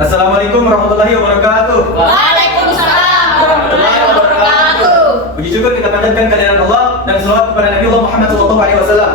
Assalamualaikum warahmatullahi wabarakatuh. Waalaikumsalam warahmatullahi wabarakatuh. Puji syukur kita panjatkan kehadirat Allah dan selawat kepada Nabi Allah Muhammad SAW.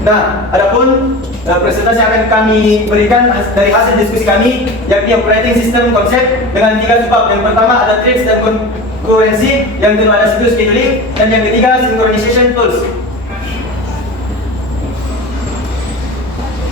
Nah, adapun presentasi yang akan kami berikan dari hasil diskusi kami, yakni operating system konsep dengan 3 sebab. Yang pertama ada threads dan concurrency, yang kedua ada situs scheduling, dan yang ketiga synchronization tools.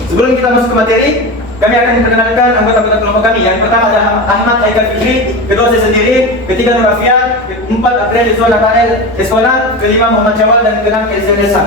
Sebelum kita masuk ke materi, kami akan memperkenalkan anggota-anggota kelompok kami. Yang pertama ada Ahmad Haikal Fikri, kedua saya sendiri, ketiga Nur Afiat, keempat April Rizwan Nathanael Escola, kelima Muhammad Syawal, dan keenam Elzan Desa.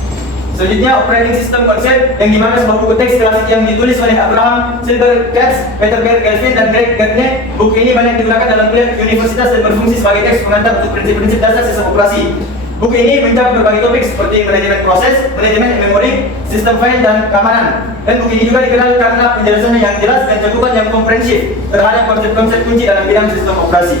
Selanjutnya operating system konsep, yang dimana sebuah buku teks klasik yang ditulis oleh Abraham Silvercats, Peter Gelfin, dan Greg Gardner. Buku ini banyak digunakan dalam kuliah universitas dan berfungsi sebagai teks pengantar untuk prinsip-prinsip dasar sistem operasi. Buku ini mencakup berbagai topik seperti manajemen proses, manajemen memori, sistem file, dan keamanan. Dan buku ini juga dikenal karena penjelasannya yang jelas dan cakupan yang komprehensif terhadap konsep-konsep kunci dalam bidang sistem operasi.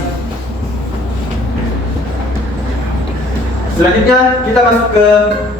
Selanjutnya kita masuk ke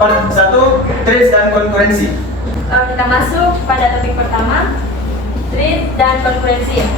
part 1, threads dan konkurensi. Kita masuk pada topik pertama, thread dan konkurensi.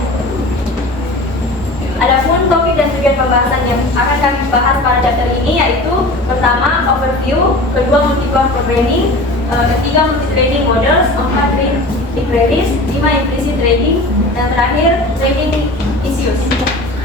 Adapun topik dan tujuan pembahasan yang akan kami bahas pada chapter ini yaitu pertama overview, kedua multi-core programming, ketiga multi-threading models, keempat thread libraries, 5 implicit threading, dan terakhir threading issues.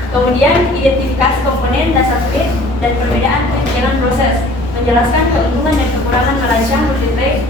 Kemudian identifikasi komponen dasar thread dan perbedaan thread dengan proses, menjelaskan keuntungan dan kekurangan merancang multi-thread,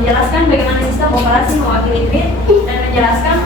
menjelaskan bagaimana sistem operasi mewakili thread, dan menjelaskan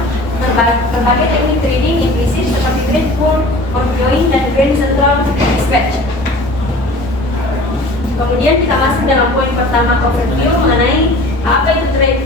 berbagai teknik threading implisit seperti thread pool, conjoin, dan grand central dispatch. Kemudian kita masuk dalam poin pertama, overview, mengenai apa itu thread.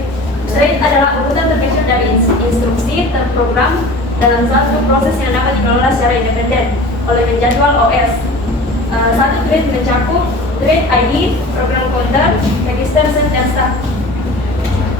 Thread adalah urutan terkecil dari instruksi terprogram dalam suatu proses yang dapat dikelola secara independen oleh penjadwal OS. Satu thread mencakup thread ID, program counter, register, set, dan start.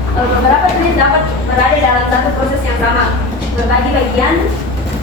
Beberapa thread dapat berada dalam satu proses yang sama, berbagi bagian,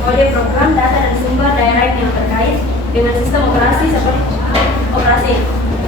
kode program, data, dan sumber daya lain yang terkait dengan sistem operasi seperti operasi.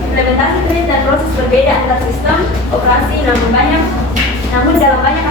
Implementasi thread dan proses berbeda antar sistem operasi, namun dalam banyak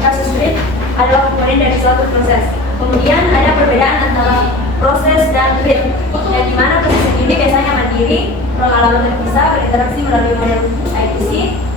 kasus thread adalah komponen dari suatu proses. Kemudian ada perbedaan antara proses dan thread, yang dimana proses ini biasanya mandiri, pengalaman terpisah, berinteraksi melalui model ITC,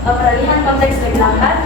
peralihan konteks lebih lambat,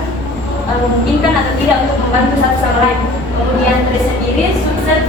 memungkinkan atau tidak untuk membantu satu sama lain. Kemudian thread sendiri subset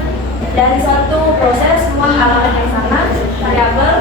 dari suatu proses, semua halaman yang sama, variabel,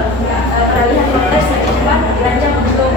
peralihan konteks lebih cepat, dirancang untuk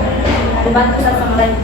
membantu satu sama lain.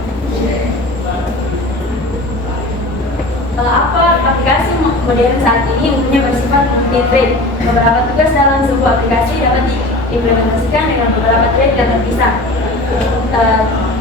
Apa aplikasi modern saat ini umumnya bersifat multi-thread. Beberapa tugas dalam sebuah aplikasi dapat diimplementasikan dengan beberapa thread yang terpisah.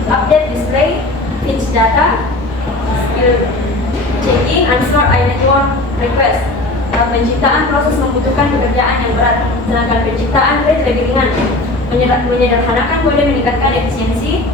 Update display, fetch data, skill checking, unstored network request. Penciptaan proses membutuhkan pekerjaan yang berat, sedangkan penciptaan thread lebih ringan. Menyederhanakan boleh meningkatkan efisiensi,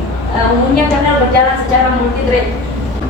umumnya kernel berjalan secara multi-thread.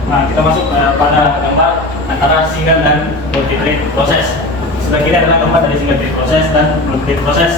Nah, kita masuk pada gambar antara single dan multi-thread proses. Sebelah kiri adalah gambar dari single thread proses dan multi-thread proses.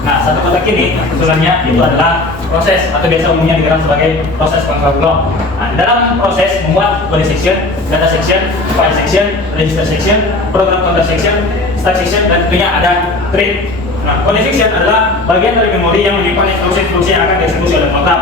Nah, satu kotak ini usulannya itu adalah proses atau biasa umumnya dikenal sebagai proses control block. Nah, dalam proses membuat body section, data section, file section, register section, program counter section, stack section, dan tentunya ada thread. Nah, body section adalah bagian dari memori yang menyimpan instruksi-instruksi yang akan dieksekusi oleh program.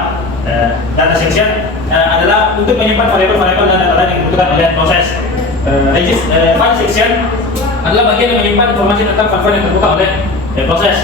Data section adalah untuk menyimpan variabel-variabel dan data lain yang dibutuhkan oleh proses. File section adalah bagian yang menyimpan informasi tentang file-file yang terbuka oleh proses.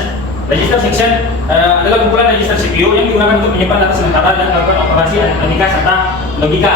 Register section adalah kumpulan register CPU yang digunakan untuk menyimpan data sementara dan melakukan operasi aritmetika serta logika.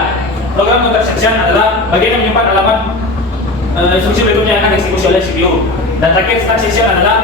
Program counter section adalah bagian yang menyimpan halaman instruksi berikutnya yang akan dieksekusi oleh CPU. Dan terakhir, stack section adalah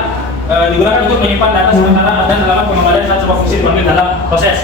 digunakan untuk menyimpan data sementara dan halaman pengembalian saat sebuah fungsi dipanggil dalam proses.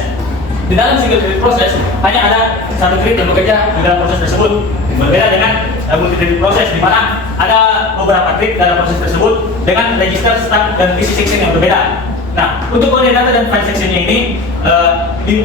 Di dalam single thread proses hanya ada satu thread yang bekerja di dalam proses tersebut. Berbeda dengan multi-thread proses di mana ada beberapa thread dalam proses tersebut dengan register, stack, dan PC section yang berbeda. Nah, untuk kode data dan file sectionnya ini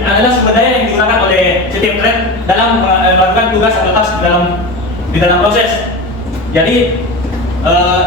adalah sumber daya yang digunakan oleh setiap thread dalam melakukan tugas atau task di dalam proses. Jadi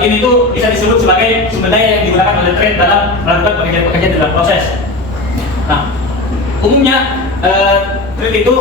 ini tuh bisa disebut sebagai sumber daya yang digunakan oleh thread dalam melakukan pekerjaan-pekerjaan dalam proses. Nah, umumnya thread itu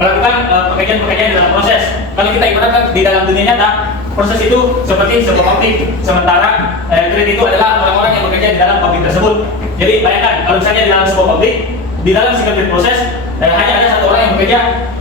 melakukan pekerjaan-pekerjaan dalam proses. Kalau kita ibaratkan di dalam dunia nyata, proses itu seperti sebuah pabrik, sementara trade itu adalah orang-orang yang bekerja di dalam pabrik tersebut. Jadi bayangkan kalau misalnya di dalam sebuah pabrik, di dalam single trade proses hanya ada satu orang yang bekerja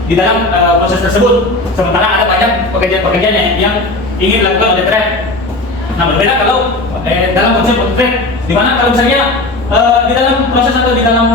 di dalam proses tersebut, sementara ada banyak pekerjaan-pekerjaan yang ingin dilakukan oleh trade. Nah, berbeda kalau dalam konsep trade, di mana kalau misalnya di dalam proses atau di dalam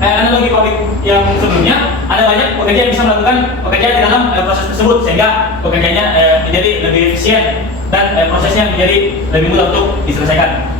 analogi pabrik yang sebelumnya ada banyak pekerja yang bisa melakukan pekerjaan di dalam proses tersebut, sehingga pekerjaannya menjadi lebih efisien dan prosesnya menjadi lebih mudah untuk diselesaikan.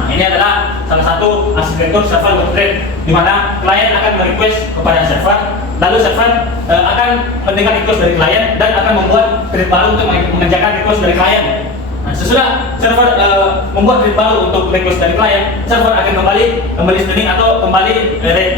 Nah, ini adalah salah satu arsitektur server web trade, di mana klien akan merequest kepada server, lalu server akan mendengar request dari klien dan akan membuat thread baru untuk mengerjakan request dari klien. Nah, sesudah server membuat thread baru untuk request dari klien, server akan kembali listening atau kembali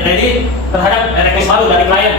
ready terhadap request baru dari klien.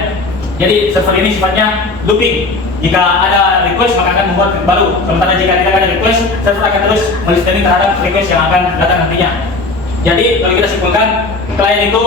Jadi server ini sifatnya looping. Jika ada request maka akan membuat thread baru. Sementara jika tidak ada request, server akan terus listening terhadap request yang akan datang nantinya. Jadi kalau kita simpulkan, klien itu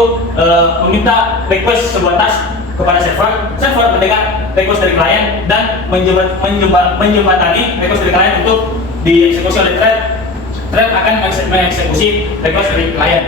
meminta request sebuah task kepada server, server mendengar request dari klien dan menjembatani request dari klien untuk dieksekusi oleh thread. Thread akan mengeksekusi request dari klien.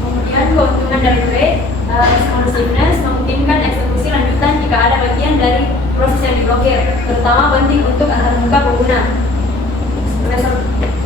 Kemudian keuntungan dari thread, responsiveness memungkinkan eksekusi lanjutan jika ada bagian dari proses yang diblokir, terutama penting untuk antarmuka pengguna.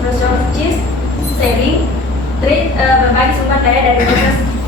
Resources sharing, thread berbagi sumber daya dari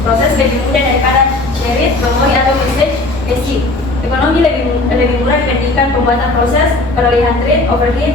proses lebih mudah daripada share it, memori atau message cache. Ekonomi lebih murah dibandingkan pembuatan proses, perolehan thread overhead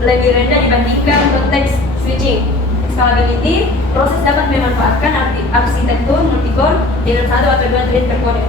lebih rendah dibandingkan konteks switching. Scalability, proses dapat memanfaatkan arsitektur multicore dengan 1 atau 2 thread per core.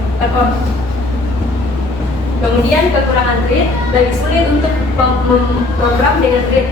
Kemudian kekurangan thread, lebih sulit untuk memprogram dengan thread.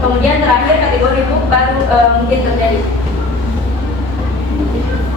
Kemudian terakhir kategori bug baru mungkin terjadi.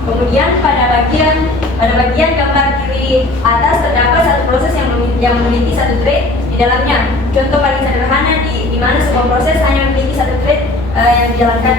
Kemudian pada bagian gambar kiri atas terdapat satu proses yang memiliki satu thread di dalamnya. Contoh paling sederhana di mana sebuah proses hanya memiliki satu thread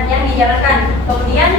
yang dijalankan. Kemudian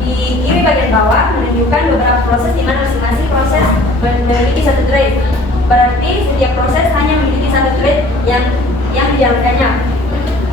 di kiri bagian bawah menunjukkan beberapa proses di mana masing-masing proses memiliki satu thread. Berarti setiap proses hanya memiliki satu thread yang dijalankannya.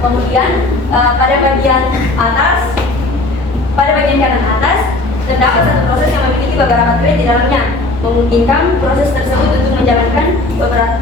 Kemudian pada bagian kanan atas terdapat satu proses yang memiliki beberapa thread di dalamnya, memungkinkan proses tersebut untuk menjalankan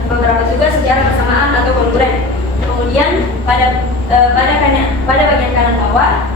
beberapa tugas secara bersamaan atau konkuren. Kemudian pada bagian kanan bawah,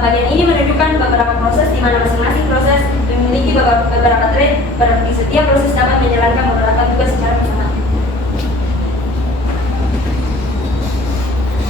bagian ini menunjukkan beberapa proses di mana masing-masing proses memiliki beberapa thread, berarti setiap proses dapat menjalankan beberapa tugas secara bersamaan.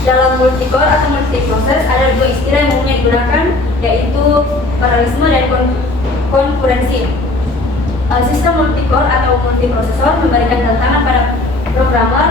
Dalam multicore atau multiproses ada dua istilah yang umumnya digunakan, yaitu paralelisme dan konkurensi. Sistem multicore atau multiprosesor memberikan tantangan pada programmer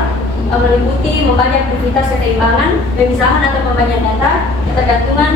meliputi membagi aktivitas keseimbangan, pemisahan atau pembagian data, ketergantungan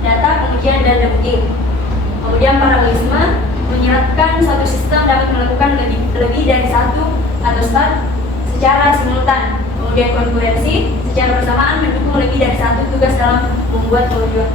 data, pengujian dan debugging. Kemudian paralelisme menyiratkan satu sistem dapat melakukan lebih dari satu atau start secara simultan. Kemudian konkurensi secara bersamaan mendukung lebih dari satu tugas dalam membuat kemajuan.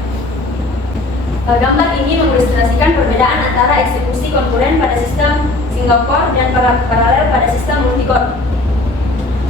Gambar ini mengilustrasikan perbedaan antara eksekusi konkuren pada sistem single core dan paralel pada sistem multicore.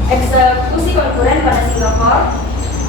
Eksekusi konkuren pada single core,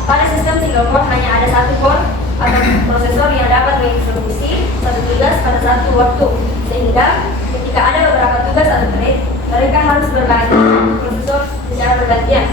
pada sistem single core hanya ada satu core atau prosesor yang dapat mengeksekusi satu tugas pada satu waktu, sehingga ketika ada beberapa tugas atau thread, mereka harus berbagi prosesor secara bergantian.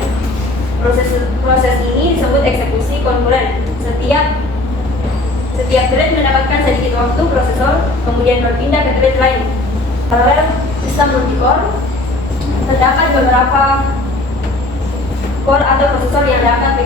Proses ini disebut eksekusi konkuren. Setiap thread mendapatkan sedikit waktu prosesor, kemudian berpindah ke thread lain. Paralel sistem multicore, terdapat beberapa core atau prosesor yang dapat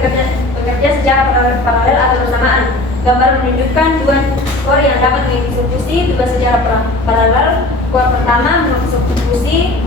bekerja secara paralel atau bersamaan. Gambar menunjukkan dua core yang dapat mengeksekusi tugas secara paralel. Core pertama mengeksekusi,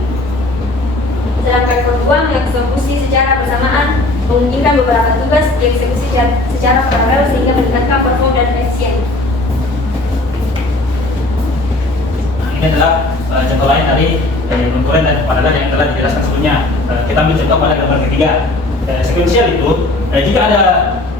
sedangkan core kedua mengeksekusi secara bersamaan, memungkinkan beberapa tugas dieksekusi secara paralel sehingga meningkatkan performa dan efisien. Nah, ini adalah contoh lain dari konkuren dan paralel yang telah dijelaskan sebelumnya. Kita ambil contoh pada gambar ketiga. Sekuensial itu, jika ada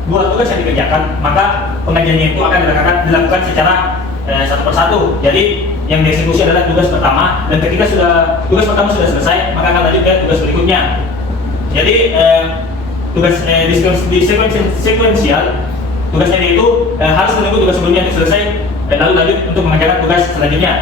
dua tugas yang dikerjakan, maka pengajiannya itu akan dilakukan secara satu persatu. Jadi yang dieksekusi adalah tugas pertama, dan ketika tugas pertama sudah selesai, maka akan lanjut ke tugas berikutnya. Jadi tugas di sekuensial, tugasnya itu harus menunggu tugas sebelumnya itu selesai, dan lalu lanjut untuk mengerjakan tugas selanjutnya.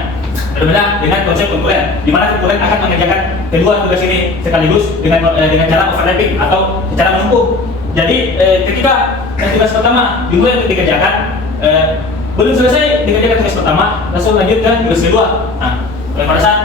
Berbeda dengan konsep konkuren, di mana konkuren akan mengerjakan kedua tugas ini sekaligus dengan cara overlapping atau secara menumpuk. Jadi ketika tugas pertama dimulai untuk dikerjakan, belum selesai dikerjakan tugas pertama, langsung lanjut ke tugas kedua. Nah, pada saat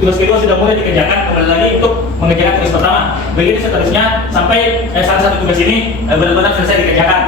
tugas kedua sudah mulai dikerjakan, kembali lagi untuk mengerjakan tugas pertama. Begitu seterusnya sampai salah satu tugas ini benar-benar selesai dikerjakan.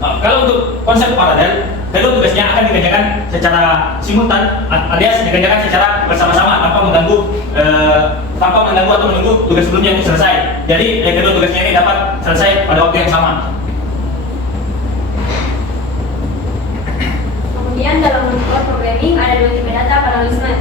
Nah, kalau untuk konsep paralel, kedua tugasnya akan dikerjakan secara simultan, alias dikerjakan secara bersama-sama tanpa mengganggu atau menunggu tugas sebelumnya untuk selesai. Jadi kedua tugasnya ini dapat selesai pada waktu yang sama. Kemudian dalam monitoring programming ada dua tipe data paralelisme.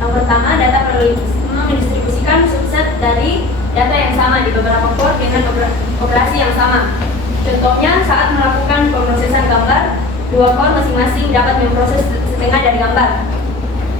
Yang pertama, data paralelisme mendistribusikan subset dari data yang sama di beberapa core dengan operasi yang sama. Contohnya saat melakukan pemrosesan gambar, dua core masing-masing dapat memproses setengah dari gambar.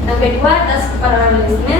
Yang kedua, tes paralelisme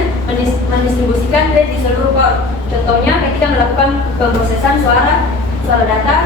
mendistribusikan rate di seluruh core. Contohnya ketika melakukan pemrosesan suara data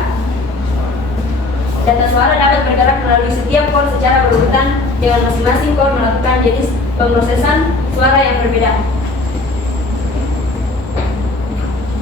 suara dapat bergerak melalui setiap core secara berurutan dengan masing-masing core melakukan jenis pemrosesan suara yang berbeda.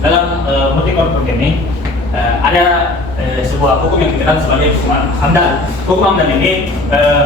Dalam multi-core programming ada sebuah hukum yang dikenal sebagai hukum Hamdan. Hukum Hamdan ini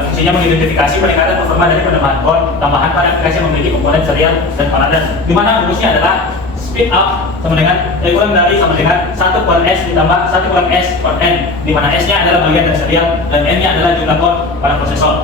fungsinya mengidentifikasi peningkatan performa dari penambahan core tambahan pada aplikasi yang memiliki komponen serial dan paralel, di mana rumusnya adalah speed up sama dengan kurang dari sama dengan 1 per S ditambah 1 per S per N, di mana S-nya adalah bagian dari serial dan N-nya adalah jumlah core pada prosesor.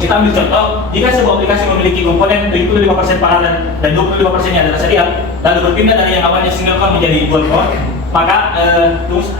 Kita ambil contoh, jika sebuah aplikasi memiliki komponen 75% paralel dan 25%-nya adalah serial, lalu berpindah dari yang awalnya single core menjadi dual core, maka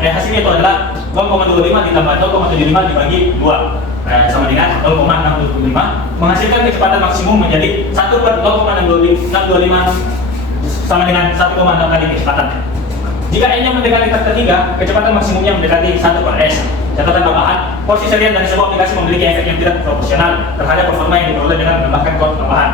hasilnya itu adalah 0,25 ditambah 0,75 dibagi 2 sama dengan 0,625, menghasilkan kecepatan maksimum menjadi 1 per 0,625 sama dengan 1,6 kali kecepatan. Jika N-nya mendekati faktor 3, kecepatan maksimumnya mendekati 1 per S. Catatan tambahan, porsi serial dari sebuah aplikasi memiliki efek yang tidak proporsional terhadap performa yang diperoleh dengan menambahkan core tambahan.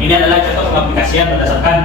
Ini adalah contoh pengaplikasian berdasarkan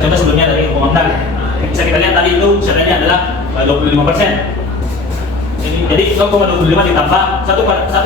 contoh sebelumnya dari hukum Hamdan. Bisa kita lihat tadi itu serialnya adalah 25%. Jadi 0,25 ditambah 1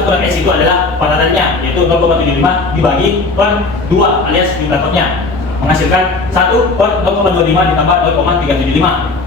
per S itu adalah paralelnya, yaitu 0,75 dibagi per 2 alias jumlah core-nya, menghasilkan 1 per 0,25 ditambah 0,375.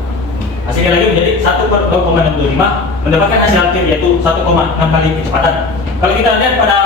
Hasilnya lagi menjadi 1 per 0,625, mendapatkan hasil akhir yaitu 1,6 kali kecepatan. Kalau kita lihat pada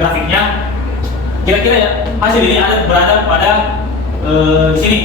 grafiknya, kira-kira ya, hasil ini berada pada di sini.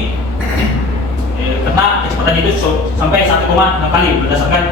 Karena kecepatan itu sampai 1,6 kali berdasarkan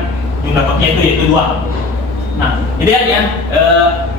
jumlah core-nya itu yaitu 2. Nah, idealnya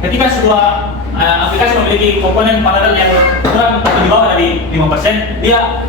ketika sebuah aplikasi memiliki komponen paralel yang kurang atau di bawah dari 5%, dia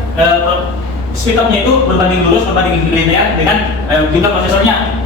speed up-nya itu berbanding lurus, berbanding linear dengan jumlah prosesornya.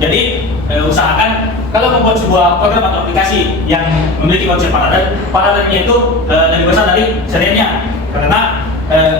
Jadi usahakan kalau membuat sebuah program atau aplikasi yang memiliki konsep paralelnya itu lebih besar dari serialnya. Karena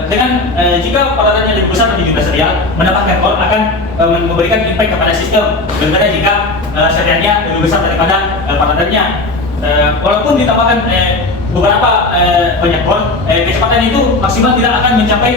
dengan jika paralelnya lebih besar dari jumlah serial, menambahkan core akan memberikan impact kepada sistem. Berbeda jika serialnya lebih besar daripada paralelnya. Walaupun ditambahkan beberapa banyak core, kecepatan itu maksimal tidak akan mencapai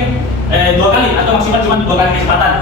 2 kali atau maksimal cuma 2 kali kecepatan.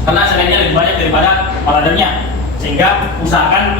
Karena serialnya lebih banyak daripada paralelnya. Sehingga usahakan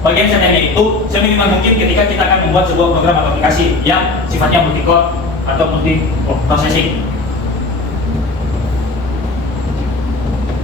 bagian serialnya itu seminimal mungkin ketika kita akan membuat sebuah program atau aplikasi yang sifatnya multi core atau multi processing.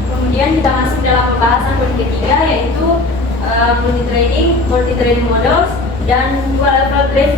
Kemudian kita masuk dalam pembahasan poin ketiga, yaitu multi-threading models dan dual level thread.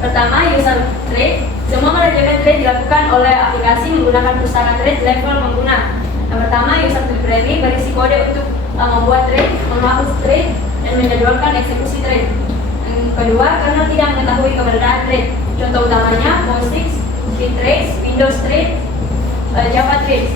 Pertama, user thread. Semua manajemen thread dilakukan oleh aplikasi menggunakan pustaka thread level pengguna. Yang pertama, user library berisi kode untuk membuat thread, menghapus thread, dan menjadwalkan eksekusi thread. Yang kedua, kernel tidak mengetahui keberadaan thread. Contoh utamanya POSIX, Threads, Windows Thread, Java Threads.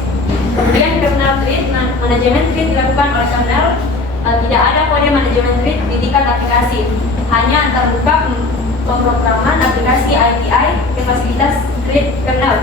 Kemudian kernel thread, manajemen thread dilakukan oleh kernel. Tidak ada kode manajemen thread di tingkat aplikasi, hanya antarmuka pemrograman aplikasi API ke fasilitas thread kernel.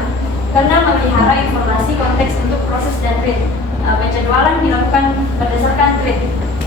Kernel memelihara informasi konteks untuk proses dan thread. Penjadwalan dilakukan berdasarkan thread.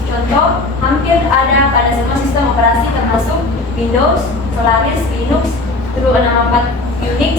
Contoh, hampir ada pada semua sistem operasi termasuk Windows, Solaris, Linux, True64, Unix,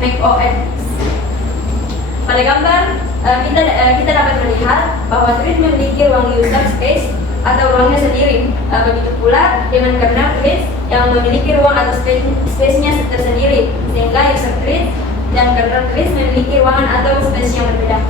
Mac OS. Pada gambar, kita dapat melihat bahwa thread memiliki ruang user space atau ruangnya sendiri. Begitu pula dengan kernel thread yang memiliki ruang atau space-nya tersendiri, sehingga user thread dan kernel thread memiliki ruangan atau space yang berbeda.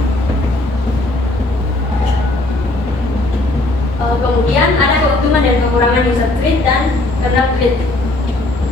Kemudian ada keuntungan dan kekurangan user thread dan kernel thread.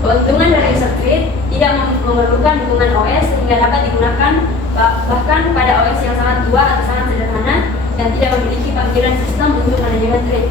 Keuntungan dari user thread tidak memerlukan dukungan OS sehingga dapat digunakan bahkan pada OS yang sangat tua atau sangat sederhana dan tidak memiliki panggilan sistem untuk manajemen thread.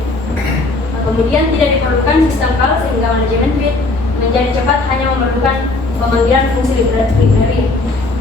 Kemudian tidak diperlukan sistem call sehingga manajemen thread menjadi cepat, hanya memerlukan pemanggilan fungsi library.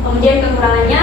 Kemudian kekurangannya,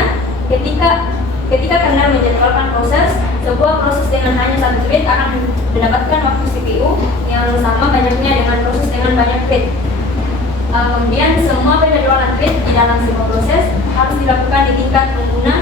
ketika kernel menjadwalkan proses, sebuah proses dengan hanya satu thread akan mendapatkan waktu CPU yang sama banyaknya dengan proses dengan banyak thread. Kemudian semua penjadwalan thread di dalam sebuah proses harus dilakukan di tingkat pengguna,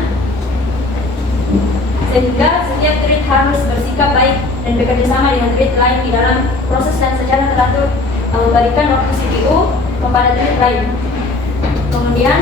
sehingga setiap thread harus bersikap baik dan bekerja sama dengan thread lain di dalam proses dan secara teratur memberikan waktu CPU kepada thread lain. Kemudian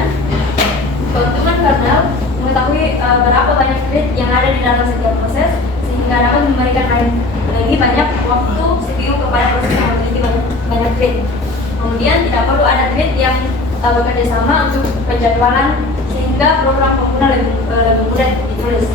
keuntungan kernel mengetahui berapa banyak thread yang ada di dalam setiap proses sehingga dapat memberikan lebih banyak waktu CPU kepada proses yang memiliki banyak thread. Kemudian tidak perlu ada thread yang bekerja sama untuk penjadwalan sehingga program pengguna lebih mudah ditulis.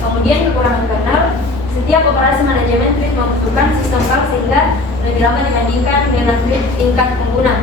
Kemudian kekurangan kernel, setiap operasi manajemen thread membutuhkan sistem call sehingga lebih lama dibandingkan dengan thread tingkat pengguna.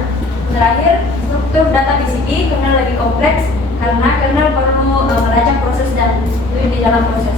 Terakhir, struktur data PCB kernel lebih kompleks karena kernel perlu melacak proses dan thread di dalam proses.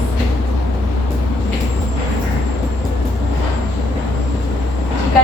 Jika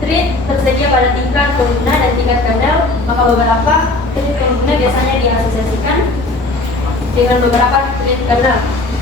thread tersedia pada tingkat pengguna dan tingkat kernel, maka beberapa thread pengguna biasanya diasosiasikan dengan beberapa thread kernel.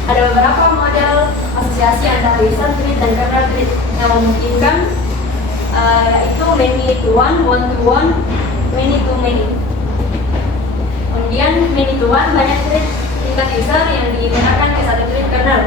Ada beberapa model asosiasi antara user thread dan kernel thread yang memungkinkan, yaitu many to one, one to one, many to many. Kemudian many to one, banyak thread tingkat user yang digunakan ke satu thread kernel.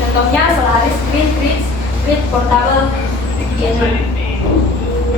Contohnya Solaris, thread portable,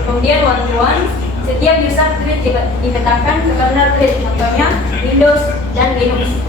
kemudian one to one, setiap user thread dipetakan ke kernel thread, contohnya Windows dan Linux.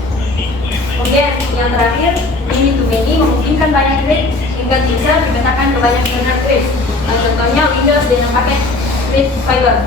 Kemudian yang terakhir, many to many, memungkinkan banyak thread tingkat user dipetakan ke banyak kernel thread, contohnya Windows dengan paket thread fiber.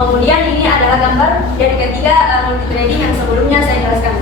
Kemudian ini adalah gambar dari ketiga multithreading yang sebelumnya saya jelaskan.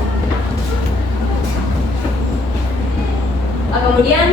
Kemudian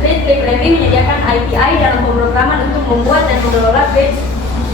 thread library menyediakan API dalam pemrograman untuk membuat dan mengelola thread.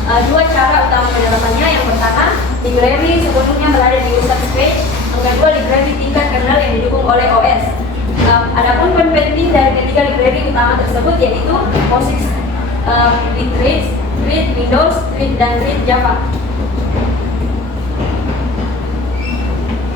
Dua cara utama penerapannya. Yang pertama, library sebelumnya berada di user space. Yang kedua, library tingkat kernel yang didukung oleh OS. Adapun poin penting dari ketiga library utama tersebut yaitu POSIX, Bittrex, thread Windows, thread dan thread Java.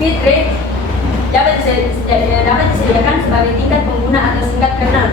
Bittrex dapat disediakan sebagai tingkat pengguna atau tingkat kernel.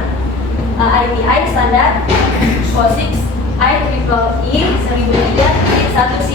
API standar POSIX IEEE 1003.1c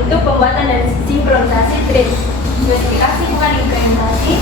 untuk pembuatan dan sinkronisasi thread. Spesifikasi bukan implementasi.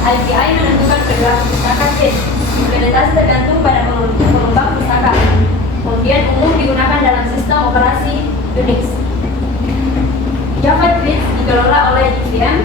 API menentukan perilaku pustaka thread. Implementasi tergantung pada pengembang pustaka. Kemudian umum digunakan dalam sistem operasi Unix. Java threads dikelola oleh JVM.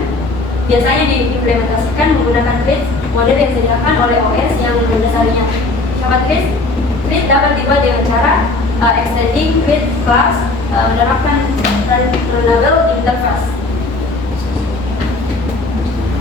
Biasanya diimplementasikan menggunakan threads model yang disediakan oleh OS yang mendasarinya. Java thread dapat dibuat dengan cara extending thread class, menerapkan runnable interface.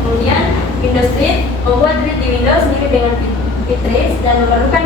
Kemudian Windows thread membuat thread di Windows mirip dengan Bittrex dan memerlukan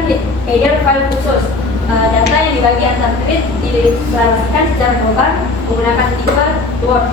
header file khusus. Data yang dibagi antar thread dideklarasikan secara global menggunakan tipe word.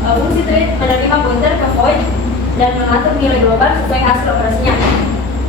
Fungsi thread menerima pointer ke void dan mengatur nilai global sesuai hasil operasinya.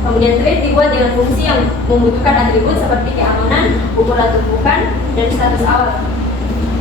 Kemudian thread dibuat dengan fungsi yang membutuhkan atribut seperti keamanan, ukuran tumpukan, dan status awal.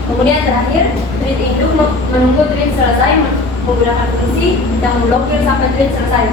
Kemudian terakhir, thread induk menunggu thread selesai menggunakan fungsi yang memblokir sampai thread selesai.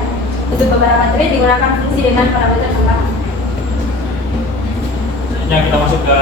Untuk beberapa thread digunakan fungsi dengan parameter tambahan. Selanjutnya kita masuk ke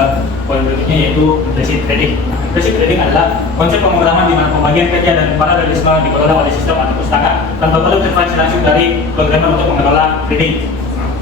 poin berikutnya yaitu multithreading. Basic reading adalah konsep pemrograman di mana pembagian kerja dan paralelisme dikelola oleh sistem atau pustaka tanpa perlu intervensi langsung dari programmer untuk mengelola reading.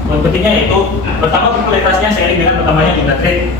Poin pentingnya yaitu pertama popularitasnya seiring dengan bertambahnya jumlah thread.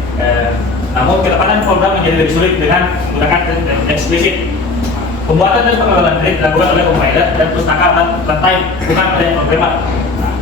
Namun kedepanan program menjadi lebih sulit dengan menggunakan eksplisit. Pembuatan dan pengelolaan thread dilakukan oleh compiler dan pustaka rantai, bukan oleh programmer.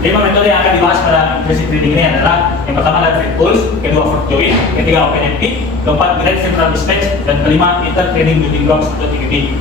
5 metode yang akan dibahas pada basic reading ini adalah yang pertama adalah thread pools, kedua fork join, ketiga OpenMP, keempat Great Central Dispatch, dan kelima Inter-Threading Building Blocks atau TBB.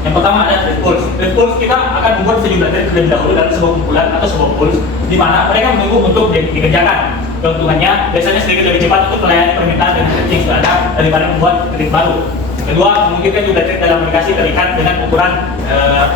Yang pertama ada thread pools. Thread pools kita akan membuat sejumlah thread terlebih dahulu dalam sebuah kumpulan atau sebuah pools, di mana mereka menunggu untuk dikerjakan. Keuntungannya biasanya sedikit lebih cepat untuk melayani permintaan dan thread yang sudah ada daripada membuat thread baru. Kedua, memungkinkan jumlah thread dalam aplikasi terikat dengan ukuran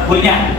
poolnya.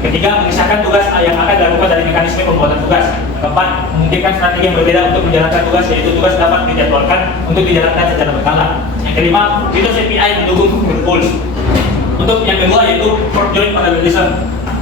Ketiga, mengisahkan tugas yang akan dilakukan dari mekanisme pembuatan tugas. Keempat, memungkinkan strategi yang berbeda untuk menjalankan tugas, yaitu tugas dapat dijadwalkan untuk dijalankan secara berkala. Yang kelima, fitur API mendukung thread pools. Untuk yang kedua yaitu fork join parallelism.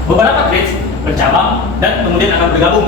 Beberapa threads bercabang dan kemudian akan bergabung.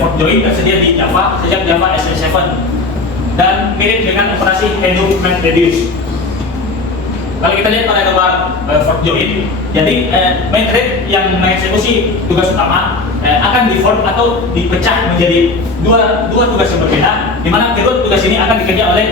Fork join tersedia di Java sejak Java SE7 dan mirip dengan operasi redo and reduce. Kalau kita lihat pada gambar fork join, jadi main thread yang mengeksekusi tugas utama akan di fork atau dipecah menjadi dua tugas yang berbeda, di mana kedua tugas ini akan dikerjakan oleh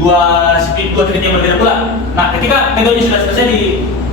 dua thread yang berbeda pula. Nah, ketika keduanya sudah selesai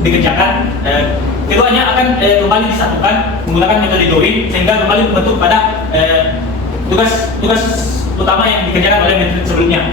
dikerjakan, keduanya akan kembali disatukan menggunakan metode join sehingga kembali membentuk pada tugas utama yang dikerjakan oleh metode sebelumnya.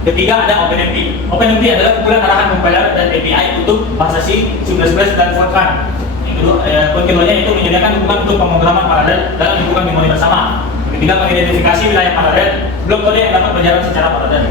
Ketiga ada OpenMP. OpenMP adalah kumpulan arahan compiler dan API untuk bahasa C, C++, dan Fortran. Yang kedua, poin keduanya itu menyediakan dukungan untuk pemrograman paralel dalam lingkungan memori bersama. Ketiga, mengidentifikasi wilayah paralel, blok kode yang dapat berjalan secara paralel.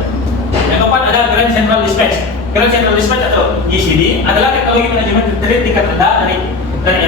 Yang keempat ada Grand Central Dispatch. Grand Central Dispatch atau GCD adalah teknologi manajemen thread tingkat rendah dari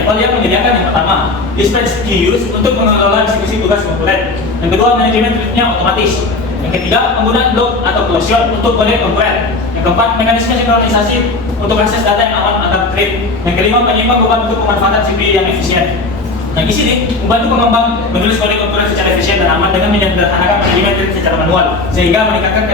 Apple yang menyediakan yang pertama, dispatch queues untuk mengelola eksekusi tugas komponen. Yang kedua, manajemen threadnya otomatis. Yang ketiga, penggunaan block atau closure untuk kode komponen. Yang keempat, mekanisme sinkronisasi untuk akses data yang aman antar thread. Yang kelima, penyeimbang beban untuk pemanfaatan CPU yang efisien. Nah, di sini membantu pengembang menulis kode komponen secara efisien dan aman dengan menyederhanakan manajemen thread secara manual, sehingga meningkatkan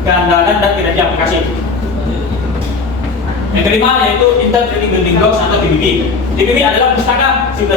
keandalan dan kinerja aplikasi. Yang kelima yaitu Inter-Threading Building Blocks atau TBB. TBB adalah pustaka C++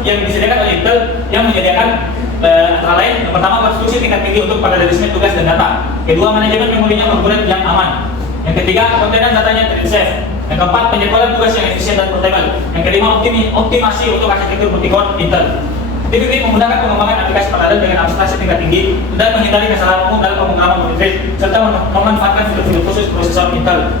yang disediakan oleh Intel yang menyediakan antara lain, yang pertama konstruksi tingkat tinggi untuk paralelisme tugas dan data. Kedua, manajemen memorinya komponen yang aman. Yang ketiga, kontainer datanya thread safe. Yang keempat, penjadwalan tugas yang efisien dan portable. Yang kelima, optimasi untuk arsitektur multi-core Intel. TBB memudahkan pengembangan aplikasi paralel dengan abstraksi tingkat tinggi dan menghindari kesalahan umum dalam pemrograman multithread serta memanfaatkan fitur-fitur khusus prosesor Intel.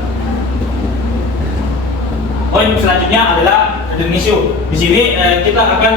Poin selanjutnya adalah reading issue. Di sini kita akan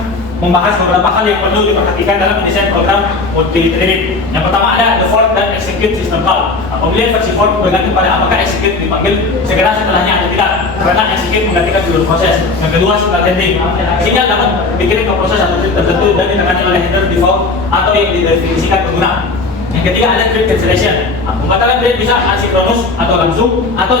membahas beberapa hal yang perlu diperhatikan dalam mendesain program multi-threaded. Yang pertama ada the fork dan execute system call. Pemilihan versi fork bergantung pada apakah execute dipanggil segera setelahnya atau tidak, karena execute menggantikan seluruh proses. Yang kedua, signal handling. Sinyal dapat dikirim ke proses atau thread tertentu dan ditangani oleh header default atau yang didefinisikan pengguna. Yang ketiga ada thread cancellation. Pembatalan thread bisa asinkronus atau langsung atau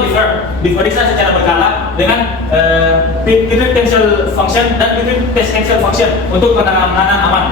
diperiksa secara berkala dengan thread cancel function dan thread test cancel function untuk penanganan aman.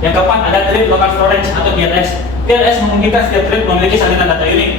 Yang keempat ada thread local storage atau TLS. TLS memungkinkan setiap thread memiliki salinan data unik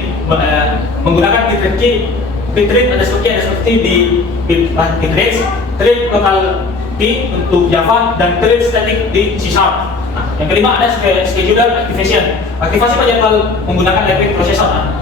menggunakan thread key ada seperti di threads, thread local key untuk Java dan thread static di C#. Yang kelima ada scheduler activation. Aktivasi penjadwal menggunakan Rapid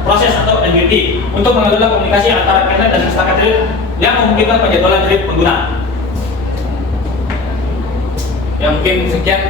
Process atau NPP untuk mengelola komunikasi antara kernel dan pustaka thread yang memungkinkan penjadwalan thread pengguna. Ya, mungkin sekian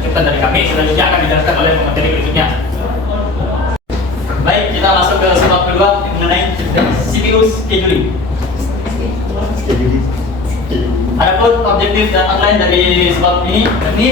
cerita dari kami. Selanjutnya akan dijelaskan oleh pemateri berikutnya. Baik, kita masuk ke sebab kedua mengenai CPU scheduling. Adapun objektif dan outline dari sebab ini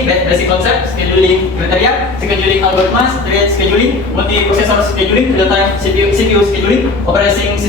basic konsep, scheduling kriteria, scheduling algoritma, thread scheduling, multiprocessor scheduling, real-time CPU scheduling, operating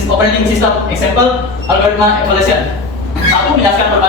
system example, algoritma evaluation. Satu, menjelaskan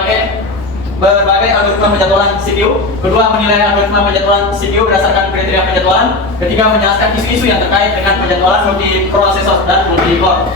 berbagai algoritma penjadwalan CPU. Kedua, menilai algoritma penjadwalan CPU berdasarkan kriteria penjadwalan. Ketiga, menjelaskan isu-isu yang terkait dengan penjadwalan multiprosesor dan multi-core.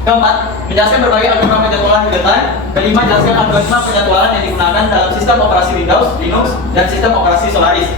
Keempat, menjelaskan berbagai algoritma penjadwalan real time. Kelima, menjelaskan algoritma penjadwalan yang digunakan dalam sistem operasi Windows, Linux, dan sistem operasi Solaris.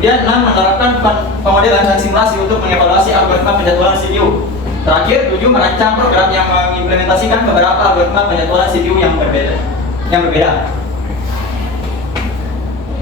Kemudian 6. Menerapkan pemodelan dan simulasi untuk mengevaluasi algoritma penjadwalan CPU. Terakhir, 7. Merancang program yang mengimplementasikan beberapa algoritma penjadwalan CPU yang berbeda.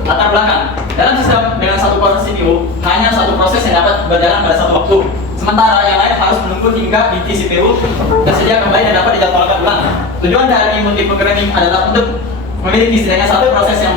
Latar belakang. Dalam sistem dengan satu proses CPU, hanya satu proses yang dapat berjalan pada satu waktu. Sementara yang lain harus menunggu hingga inti CPU tersedia kembali dan dapat dijadwalkan ulang. Tujuan dari multi-programming adalah untuk memiliki setidaknya satu proses yang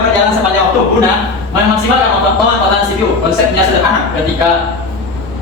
berjalan sepanjang waktu guna memaksimalkan pemanfaatan CPU. Konsepnya sederhana, ketika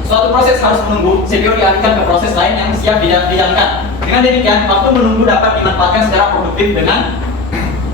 suatu proses harus menunggu, CPU dialihkan ke proses lain yang siap dijalankan. Dengan demikian, waktu menunggu dapat dimanfaatkan secara produktif dengan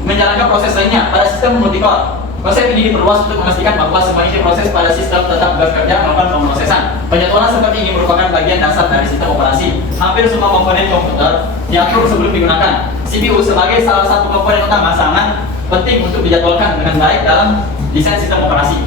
menjalankan proses lainnya pada sistem multi-core. Konsep ini diperluas untuk memastikan bahwa semua isi proses pada sistem tetap bekerja melakukan pemrosesan. Penjadwalan seperti ini merupakan bagian dasar dari sistem operasi. Hampir semua komponen komputer diatur sebelum digunakan. CPU sebagai salah satu komponen utama sangat penting untuk dijadwalkan dengan baik dalam desain sistem operasi.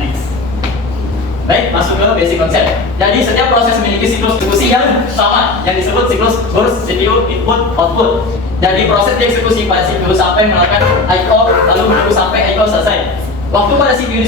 Next. Baik, masuk ke basic konsep. Jadi setiap proses memiliki siklus eksekusi yang sama, yang disebut siklus burst CPU input output. Jadi proses dieksekusi pada CPU sampai melakukan I/O, lalu menunggu sampai I/O selesai. Waktu pada CPU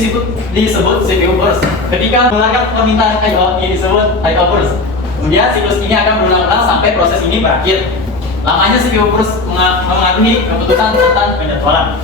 disebut CPU burst. Ketika melakukan permintaan I/O, ini disebut I/O burst. Kemudian siklus ini akan berulang-ulang sampai proses ini berakhir. Lamanya CPU burst mengaruhi keputusan tentang penjadwalan.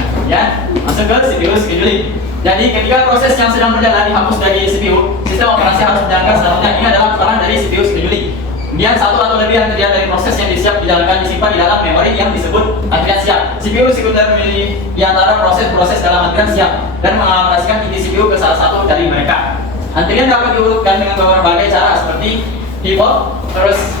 Ya, masuk ke CPU scheduling. Jadi ketika proses yang sedang berjalan dihapus dari CPU, sistem operasi harus menjalankan selanjutnya. Ini adalah peran dari CPU scheduling. Kemudian satu atau lebih antrian dari proses yang disiap dijalankan disimpan di dalam memori yang disebut antrian siap. CPU sekunder memilih di antara proses-proses dalam antrian siap dan mengalokasikan inti CPU ke salah satu dari mereka. Antrian dapat diurutkan dengan berbagai cara seperti default, first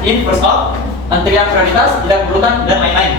in, first out, antrian prioritas, tidak berurutan, dan lain-lain.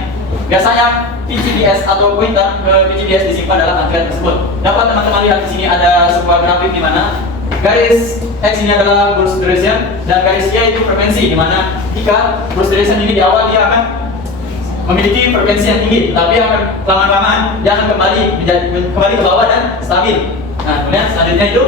Biasanya PCDS atau pointer ke PCDS disimpan dalam antrian tersebut. Dapat teman-teman lihat di sini ada sebuah grafik di mana garis X ini adalah burst duration dan garis Y itu frekuensi, di mana jika burst duration ini di awal dia akan memiliki frekuensi yang tinggi, tapi akan lama-lamaan dia akan kembali ke bawah dan stabil. Nah, kemudian selanjutnya itu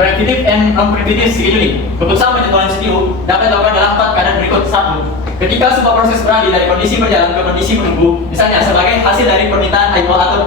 preemptive and non-preemptive scheduling. Keputusan penjadwalan CPU dapat dilakukan dalam 4 keadaan berikut. 1. Ketika sebuah proses beralih dari kondisi berjalan ke kondisi menunggu, misalnya sebagai hasil dari permintaan I/O atau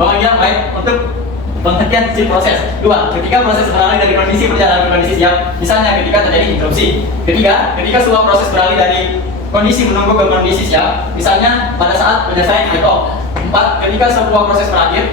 pemanggilan wait untuk penghentian si proses. 2. Ketika proses beralih dari kondisi berjalan ke kondisi siap, misalnya ketika terjadi interupsi. 3. Ketika sebuah proses beralih dari kondisi menunggu ke kondisi siap, misalnya pada saat penyelesaian I/O. 4. Ketika sebuah proses berakhir.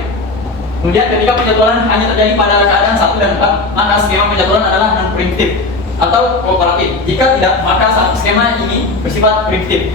Kemudian ketika penjadwalan hanya terjadi pada keadaan 1 dan 4, maka skema penjadwalan adalah non-preemptive atau kooperatif. Jika tidak, maka skema ini bersifat preemptive.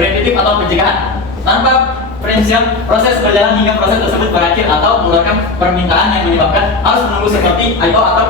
Preemptive atau pencegahan. Tanpa preemption, proses berjalan hingga proses tersebut berakhir atau mengeluarkan permintaan yang menyebabkan harus menunggu seperti I/O atau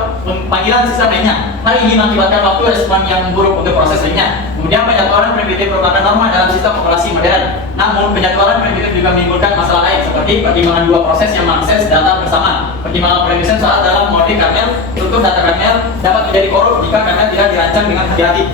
panggilan sistem lainnya. Hal ini mengakibatkan waktu respon yang buruk untuk proses lainnya. Kemudian penjadwalan preemptive merupakan norma dalam sistem operasi modern. Namun penjadwalan preemptive juga menimbulkan masalah lain seperti pertimbangan dua proses yang mengakses data bersama. Pertimbangan preemption saat dalam mode kernel, struktur data kernel dapat menjadi korup jika kernel tidak dirancang dengan hati-hati.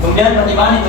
Kemudian pertimbangan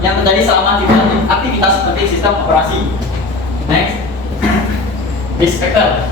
yang terjadi selama aktivitas seperti sistem operasi. Next, dispector.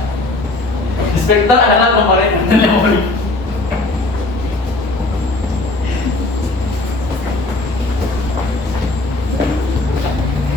Dispector adalah komponen memori.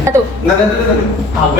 Satu. AW.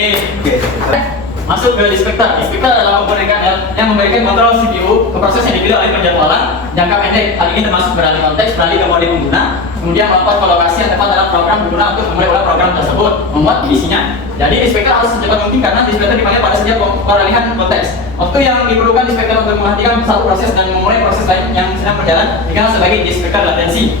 Masuk ke dispector. Dispector adalah komponen kernel yang memberikan kontrol CPU ke proses yang dipilih oleh penjadwalan jangka pendek. Hal ini termasuk beralih konteks, beralih ke mode pengguna, kemudian melakukan kolokasi yang tepat dalam program pengguna untuk memulai ulang program tersebut, membuat isinya. Jadi dispector harus secepat mungkin karena dispector dipanggil pada setiap peralihan konteks. Waktu yang diperlukan dispector untuk menghentikan satu proses dan memulai proses lain yang sedang berjalan dikenal sebagai dispector latensi.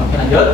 Oke, lanjut.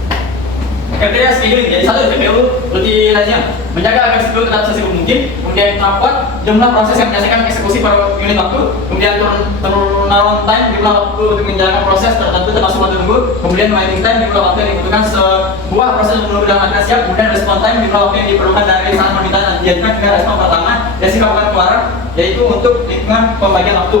Kriteria scheduling. Jadi 1. CPU utilization, menjaga agar CPU tetap sesibuk mungkin. Kemudian transport, jumlah proses yang menyelesaikan eksekusi per unit waktu. Kemudian turnaround time, jumlah waktu untuk menjalankan proses tertentu termasuk waktu tunggu. Kemudian waiting time, jumlah waktu yang dibutuhkan sebuah proses untuk menunggu dalam antrian siap. Kemudian response time, jumlah waktu yang diperlukan dari saat permintaan diajukan hingga respon pertama dan sikap keluar, yaitu untuk lingkungan pembagian waktu.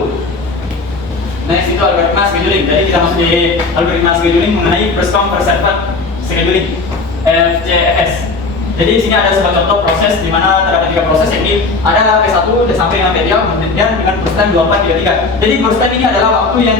Next itu algoritma scheduling. Jadi kita masuk di algoritma scheduling mengenai first come first served scheduling, FCFS. Jadi di sini ada sebuah contoh proses di mana terdapat 3 proses, jadi ada P1 sampai dengan P3 kemudian dengan burst time 2433. Jadi burst time ini adalah waktu yang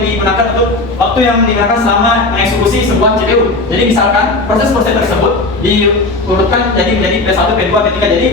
digunakan selama mengeksekusi sebuah CPU. Jadi misalkan proses-proses tersebut diurutkan jadi menjadi P1, P2, P3. Jadi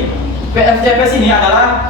PFCPS ini adalah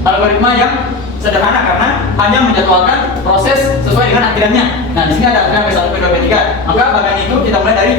algoritma yang sederhana karena hanya menjadwalkan proses sesuai dengan antriannya. Nah, di sini ada antrian P1, P2, P3. Maka bagian itu kita mulai dari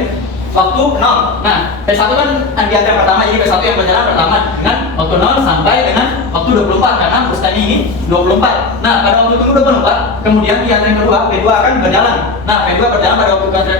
waktu 0. Nah, P1 kan di antrian pertama, jadi P1 yang berjalan pertama dengan waktu 0 sampai dengan waktu 24 karena burst time ini 24. Nah, pada waktu tunggu 24, kemudian di antrian kedua P2 akan berjalan. Nah, P2 berjalan pada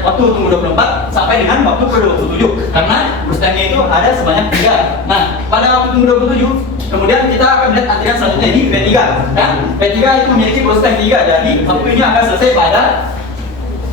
waktu tunggu 24 sampai dengan waktu ke-27 karena burst time-nya itu ada sebanyak 3. Nah, pada waktu tunggu 27 kemudian kita akan melihat antrian selanjutnya ini P3. Dan P3 itu memiliki burst time 3, jadi waktunya akan selesai pada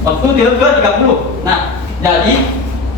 waktu ke-30. Nah, jadi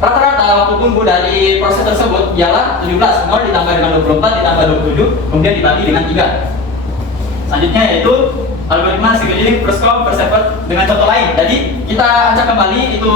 rata-rata waktu tunggu dari proses tersebut ialah 17, 0 ditambah dengan 24 ditambah 27, kemudian dibagi dengan 3. Selanjutnya yaitu algoritma scheduling first come first served dengan contoh lain. Jadi kita acak kembali itu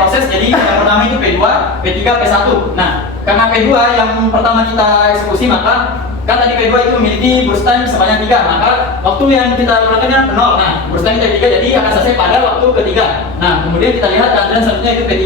proses. Jadi yang pertama itu P2, P3, P1. Nah, karena P2 yang pertama kita eksekusi, maka kan tadi P2 itu memiliki burst time sebanyak 3, maka waktu yang kita gunakan 0. Nah, burst time 3 jadi akan selesai pada waktu ketiga. Nah, kemudian kita lihat antrian selanjutnya itu P3.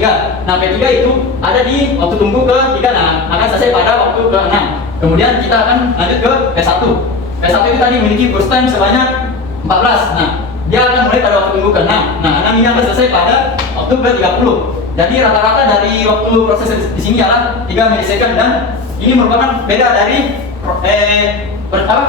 Nah, P3 itu ada di waktu tunggu ke-3, nah akan selesai pada waktu ke-6. Kemudian kita akan lanjut ke P1. P1 itu tadi memiliki burst time sebanyak 14. Nah, dia akan mulai pada waktu tunggu ke-6. Nah, 6 ini akan selesai pada waktu ke-30. Jadi rata-rata dari waktu proses di sini adalah 3 milisecond dan ini merupakan beda dari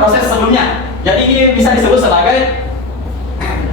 proses sebelumnya. Jadi ini bisa disebut sebagai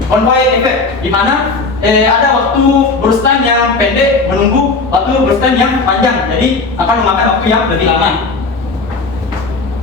convoy effect, di mana ada waktu burst time yang pendek menunggu waktu burst time yang panjang, jadi akan memakan waktu yang lebih lama.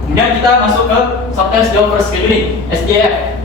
Kemudian kita masuk ke shortest job first scheduling (SJF).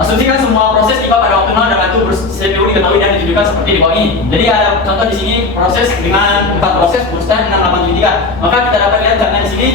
Asumsikan semua proses tiba pada waktu 0 dan waktu CPU diketahui dan ditunjukkan seperti di bawah ini. Jadi ada contoh di sini proses dengan 4 proses burst time 6873. Maka kita dapat lihat karena di sini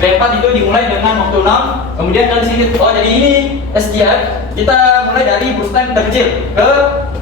P4 itu dimulai dengan waktu 0, kemudian dari sini jadi ini SJF kita mulai dari burst time terkecil ke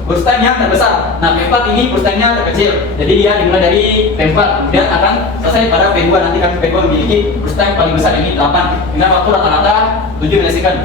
burst time yang terbesar. Nah, P4 ini burst time-nya terkecil. Jadi dia dimulai dari P4 kemudian akan selesai pada P2. Nanti kan P2 memiliki burst time paling besar ini 8 dengan waktu rata-rata 7 milisecond.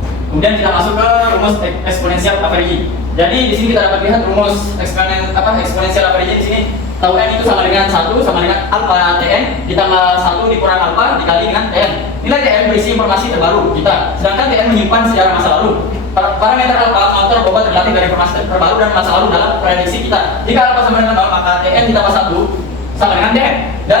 Kemudian kita masuk ke rumus eksponensial average. Jadi di sini kita dapat lihat rumus eksponensial average di sini. Tau n itu sama dengan 1 sama dengan alpha tn ditambah 1 dikurang alpha dikali dengan tn. Nilai tn berisi informasi terbaru kita, sedangkan tn menyimpan sejarah masa lalu. Parameter alpha mengatur bobot relatif dari informasi terbaru dan masa lalu dalam prediksi kita. Jika alpha sama dengan 0, maka tn ditambah 1 sama dengan tn, dan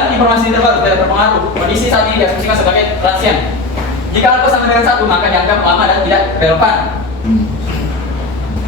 informasi terbaru tidak berpengaruh. Kondisi saat ini diasumsikan sebagai transient. Jika alpha sama dengan 1, maka dianggap lama dan tidak relevan.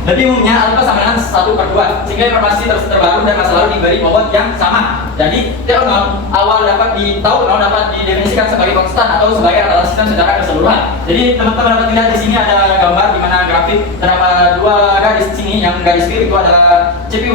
Lebih umumnya alpha sama dengan 1/2, sehingga informasi terbaru dan masa lalu diberi bobot yang sama. Jadi T0 awal dapat dapat didefinisikan sebagai konstan atau sebagai rata sistem secara keseluruhan. Jadi teman-teman dapat lihat di sini ada gambar di mana grafik terdapat 2 garis di sini. Yang garis kiri itu adalah CPU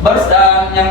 burst dan yang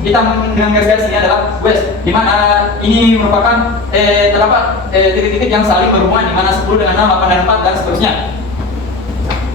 hitam dengan garis-garis ini adalah West, di mana ini merupakan terdapat titik-titik yang saling berhubungan, di mana 10 dengan 6, 8 dan 4 dan seterusnya.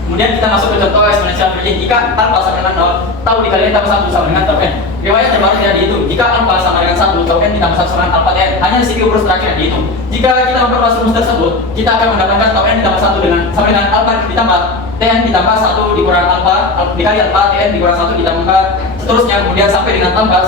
Kemudian kita masuk ke contoh eksponensial average. Jika alpha sama dengan 0, tau dikali tambah 1 sama dengan tau n. Riwayat terbaru tidak dihitung. Jika alpha sama dengan 1, tau n ditambah 1 sama dengan alpha tn. Hanya CPU burst terakhir yang dihitung. Jika kita memperluas rumus tersebut, kita akan mendapatkan tau n ditambah 1 sama dengan alpha ditambah tn ditambah 1 dikurang alpha dikali alpha tn dikurang 1 ditambah seterusnya, kemudian sampai dengan tambah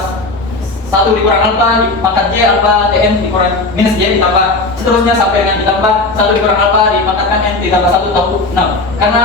1 dikurang alpha dipangkat j alpha tn dikurang minus j ditambah seterusnya sampai dengan ditambah 1 dikurang alpha dipangkatkan n ditambah 1 tahu 0. Karena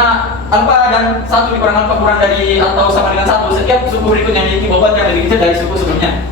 alpha dan 1 dikurang alpha kurang dari atau sama dengan 1, setiap suku berikutnya memiliki bobot yang lebih kecil dari suku sebelumnya.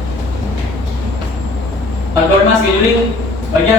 Algoritma scheduling bagian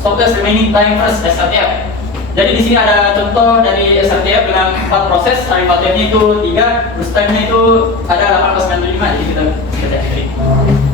shortest remaining time first SRTF. Jadi di sini ada contoh dari SRTF dengan 4 proses, derivatifnya itu 3, burst time-nya itu ada 8,95, jadi kita cek.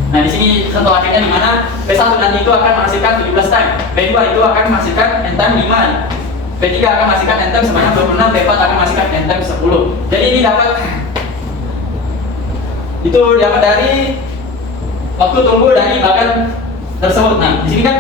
Nah, di sini contoh akhirnya di mana P1 nanti itu akan menghasilkan 17 time, P2 itu akan menghasilkan n time 5, P3 akan menghasilkan n time sebanyak 26, P4 akan menghasilkan n time 10. Jadi ini dapat dari waktu tunggu dari bagian tersebut. Nah, di sini kan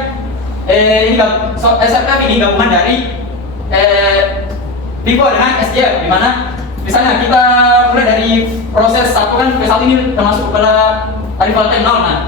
ini SRTF ini gabungan dari LIFO dengan SJF, di mana misalnya kita mulai dari proses 1 kan P1 ini termasuk pada arrival time 0. Nah,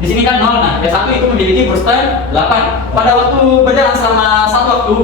di sini kan 0. Nah, P1 itu memiliki burst time 8. Pada waktu berjalan selama satu waktu,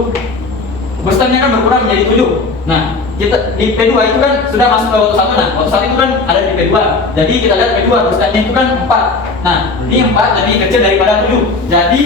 burst time-nya kan berkurang menjadi 7. Nah, kita di P2 itu kan sudah masuk ke waktu 1. Nah, waktu 1 itu kan ada di P2. Jadi kita lihat P2 burst time-nya itu kan 4. Nah, ini 4 lebih kecil daripada 7. Jadi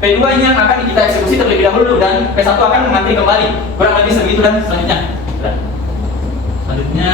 P2 ini yang akan kita eksekusi terlebih dahulu dan P1 akan mengantri kembali. Kurang lebih segitu dan selanjutnya. Selanjutnya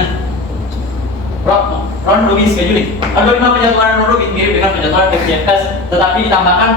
round robin scheduling. Algoritma penjadwalan round robin mirip dengan penjadwalan FGFS, tetapi ditambahkan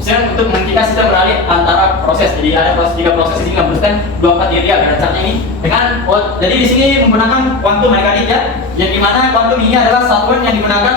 misalnya untuk menghentikan sistem beralih antara proses. Jadi ada proses 3 proses di sini berarti 24 area gerakannya ini dengan jadi di sini menggunakan quantum mekanik ya. Yang dimana quantum ini adalah satuan yang digunakan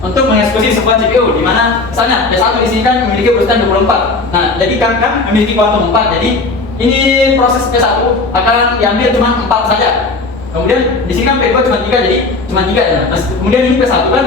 untuk mengeksekusi sebuah CPU, di mana misalnya P1 di sini kan memiliki urutan 24. Nah, jadi kan memiliki quantum 4. Jadi ini proses P1 akan diambil cuma 4 saja. Kemudian di sini kan P2 cuma 3, jadi cuma 3 ya. Kemudian ini P1 kan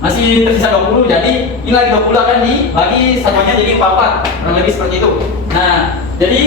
masih tersisa 20, jadi ini lagi 20 akan dibagi satuannya jadi 44, kurang lebih seperti itu. Nah, jadi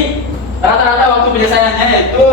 rata-rata waktu penyelesaiannya yaitu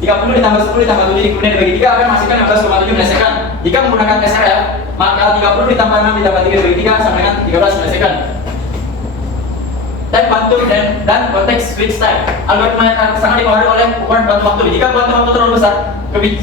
30 ditambah 10 ditambah 7 kemudian dibagi 3 akan menghasilkan 15,7 menyelesaikan. Jika menggunakan SRF, maka 30 ditambah 6 ditambah 3 dibagi 3 sama dengan 13 menyelesaikan. Time quantum dan konteks switch time. Algoritma yang sangat dipengaruhi oleh ukuran quantum waktu. Jika quantum waktu terlalu besar,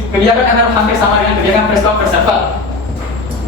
kebijakan akan hampir sama dengan kebijakan Prescott Perceval.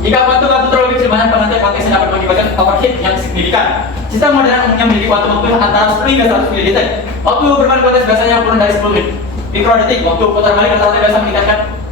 Jika quantum waktu terlalu kecil, banyak pengertian konteks yang dapat mengakibatkan overheat yang signifikan. Sistem modern umumnya memiliki quantum waktu antara 10 hingga 100 ml. Waktu bermain konteks biasanya kurang dari 10 mikrodetik. Waktu putar balik rata-rata biasa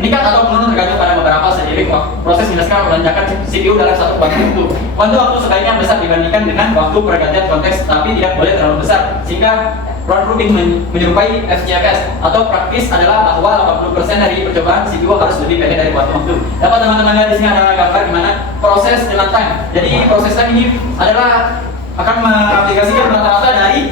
meningkat atau menurun tergantung pada beberapa seiring proses menyelesaikan melonjakkan CPU dalam satu kuantum waktu. Kuantum waktu sebaiknya besar dibandingkan dengan waktu pergantian konteks, tapi tidak boleh terlalu besar sehingga round robin menyerupai FGFS atau praktis adalah bahwa 80% dari percobaan CPU harus lebih pendek dari kuantum waktu. Dapat teman-teman lihat di sini ada gambar di mana proses dengan time. Jadi proses time ini adalah akan mengaplikasikan rata-rata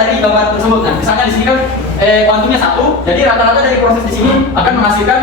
dari gambar tersebut. Nah, misalnya di sini kan kuantumnya 1, jadi rata-rata dari proses di sini akan menghasilkan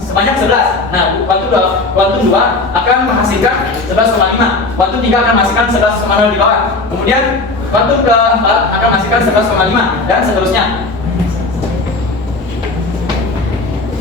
sebanyak 11. Nah, kuantum 2 akan menghasilkan 11,5. Kuantum 3 akan menghasilkan 11,0 di bawah. Kemudian kuantum keempat akan menghasilkan 11,5 dan seterusnya.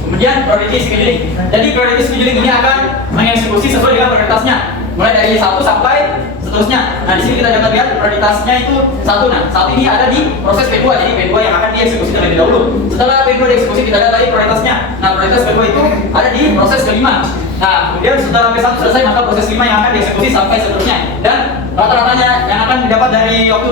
Kemudian priority scheduling. Jadi priority scheduling ini akan mengeksekusi sesuai dengan prioritasnya, mulai dari 1 sampai seterusnya. Nah, di sini kita dapat lihat prioritasnya itu 1. Nah, saat ini ada di proses P2, jadi P2 yang akan dieksekusi terlebih dahulu. Setelah P2 dieksekusi, kita lihat lagi prioritasnya. Nah, prioritas P2 itu ada di proses kelima. Nah, kemudian setelah P1 selesai, maka proses 5 yang akan dieksekusi sampai seterusnya. Dan rata-ratanya yang akan didapat dari waktu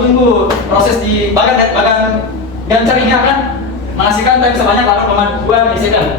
tunggu proses di bagan gancar ini akan menghasilkan time sebanyak 8,2 milisekund.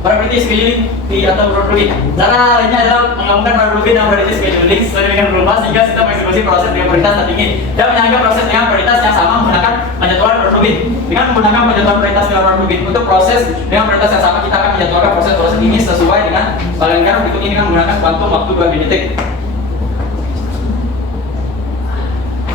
Priority scheduling atau round robin. Cara lainnya adalah menggabungkan round robin dan priority scheduling sesuai dengan rumah sehingga sistem mengeksekusi proses dengan prioritas tertinggi dan menyangka proses dengan prioritas yang sama menggunakan penjadwalan round robin. Dengan menggunakan penjadwalan prioritas dengan round robin untuk proses dengan prioritas yang sama, kita akan menjadwalkan proses ini sesuai dengan bagian berikut ini dengan menggunakan kuantum waktu 2 detik.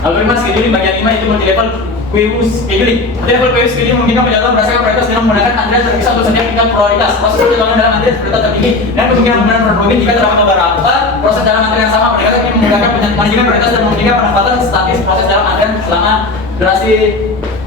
Algoritma scheduling bagian 5 itu multi-level queue scheduling. Multi-level queue scheduling memungkinkan penjadwalan berdasarkan prioritas dengan menggunakan antrian terpisah untuk setiap tingkat prioritas. Proses penjadwalan dalam antrian prioritas tertinggi dan kemungkinan menggunakan round robin jika terdapat beberapa proses dalam antrian yang sama. Mereka akan menggunakan manajemen prioritas dan memungkinkan penempatan statis proses dalam antrian selama durasi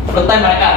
runtime mereka.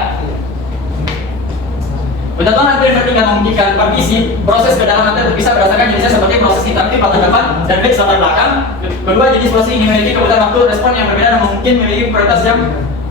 Penjadwalan antrian vertikal memungkinkan partisi proses ke dalam antrian terpisah berdasarkan jenisnya seperti proses interaktif latar depan dan back latar belakang. Kedua jenis proses ini memiliki kebutuhan waktu respon yang berbeda dan mungkin memiliki prioritas yang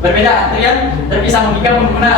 berbeda. Antrian terpisah memungkinkan penggunaan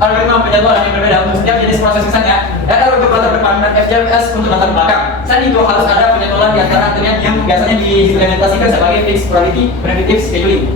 algoritma penjadwalan yang berbeda untuk setiap jenis proses misalnya dan algoritma latar depan dan FGFS untuk latar belakang. Selain itu harus ada penjadwalan di antara antrian yang biasanya diimplementasikan sebagai fixed priority primitive scheduling.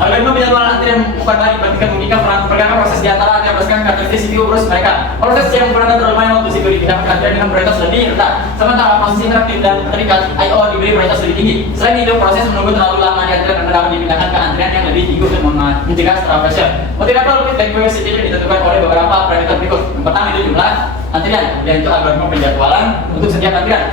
Algoritma penjadwalan antrian bukan balik memungkinkan pergerakan proses di antara antrian berdasarkan karakteristik CPU proses mereka. Proses yang menggunakan terlalu banyak waktu CPU dipindahkan antrian dengan prioritas lebih rendah, sementara proses interaktif dan terikat I/O diberi prioritas lebih tinggi. Selain itu, proses menunggu terlalu lama di antrian dan dapat dipindahkan ke antrian yang lebih tinggi untuk mencegah starvation. Multi-level feedback queue scheduling ditentukan oleh beberapa parameter berikut. Yang pertama itu jumlah antrian, dan itu algoritma penjadwalan untuk setiap antrian.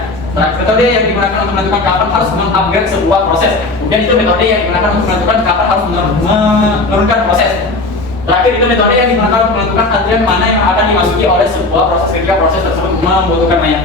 Metode yang digunakan untuk menentukan kapan harus mengupgrade sebuah proses. Kemudian itu metode yang digunakan untuk menentukan kapan harus menurunkan proses. Terakhir itu metode yang digunakan untuk menentukan antrian mana yang akan dimasuki oleh sebuah proses ketika proses tersebut membutuhkan banyak.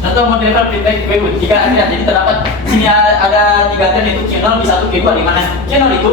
Contoh multi-level feedback queue 3 antrian. Jadi terdapat di sini ada 3 antrian yaitu channel di 1 Q2 di mana channel itu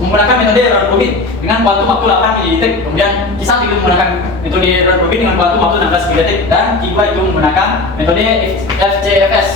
menggunakan metode error probit dengan kuantum waktu 8 mili-detik. Kemudian Q1 itu menggunakan metode error probit dengan kuantum waktu 16 mili-detik, dan Q2 itu menggunakan metode FCFS,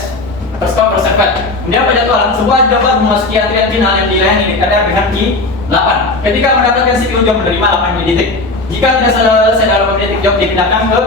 first come first served. Kemudian penjadwalan sebuah job memasuki antrian final yang dilayani di area dengan Q8. Ketika mendapatkan CPU job menerima 8 mili-detik. Jika tidak selesai dalam 8 mili-detik, job dipindahkan ke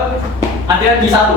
antrian Q1.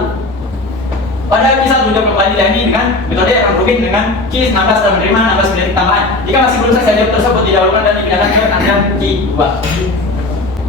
Pada Q1 job kembali dilayani dengan metode error probit dengan Q16 dan menerima 16 mili-detik tambahan. Jika masih belum selesai, job tersebut didahulukan dan dipindahkan ke antrian Q2.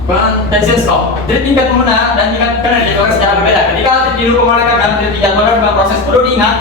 Contention scope. Jadi tingkat pengguna dan tingkat karena dijadwalkan secara berbeda. Ketika didukung oleh kernel, dijadwalkan dengan proses perlu diingat.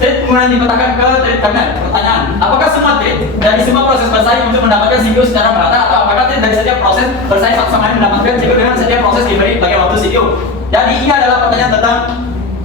Thread kemudian dipetakan ke thread kernel. Pertanyaan, apakah semua thread dari semua proses bersaing untuk mendapatkan CPU secara merata, atau apakah thread dari setiap proses bersaing satu sama lain mendapatkan CPU dengan setiap proses diberi bagi waktu CPU? Jadi ini adalah pertanyaan tentang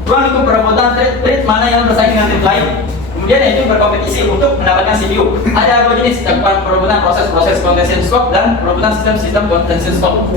ruang lingkup perebutan thread mana yang bersaing dengan thread lain. Kemudian yaitu berkompetisi untuk mendapatkan CPU. Ada dua jenis, perebutan proses contention scope dan perebutan sistem contention scope.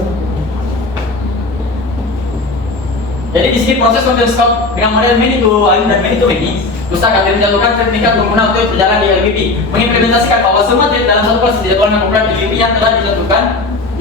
Jadi di sini proses contention scope dengan model many to one dan many to many, Pusat akan menjatuhkan thread tingkat pengguna untuk berjalan di LVP, mengimplementasikan bahwa semua thread dalam satu proses dijadwalkan menggunakan LVP yang telah dijatuhkan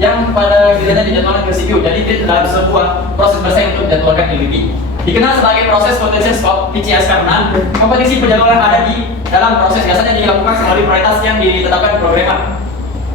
yang pada gilirannya dijadwalkan ke CPU. Jadi thread dalam sebuah proses bersaing untuk dijadwalkan LVP. Dikenal sebagai proses contention scope (PCS) karena kompetisi penjadwalan ada di dalam proses biasanya dilakukan melalui prioritas yang ditetapkan programmer.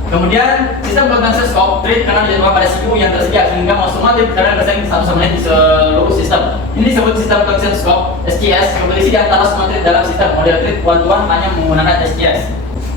Kemudian sistem contention scope thread karena dijadwalkan pada CPU yang tersedia sehingga mau semua thread karena bersaing satu sama lain di seluruh sistem. Ini disebut sistem contention scope (SCS). Kompetisi di antara semua thread dalam sistem. Model thread one-to-one hanya menggunakan SCS.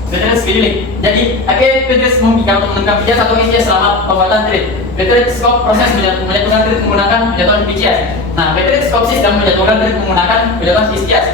Petrus scheduling. Jadi, API Petrus memungkinkan untuk menentukan PCS atau SCS selama pembuatan thread. Petrus scope proses menjatuhkan thread menggunakan penjatuhan PCS. Nah, Petrus scope system menjatuhkan thread menggunakan penjatuhan SCS.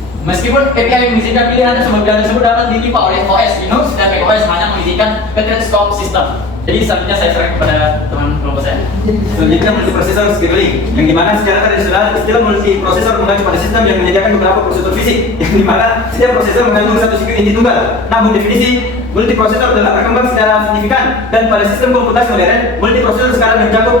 Meskipun API mengizinkan pilihan tersebut dapat ditimpa oleh OS Linux dan macOS hanya mengizinkan Petrus scope system. Jadi selanjutnya saya serahkan kepada teman kelompok saya. Selanjutnya multiprosesor scheduling, yang dimana secara tradisional istilah multiprosesor mengacu pada sistem yang menyediakan beberapa prosesor fisik, yang dimana setiap prosesor mengandung satu CPU inti tunggal. Namun definisi multiprosesor telah berkembang secara signifikan, dan pada sistem komputasi modern, multiprosesor sekarang mencakup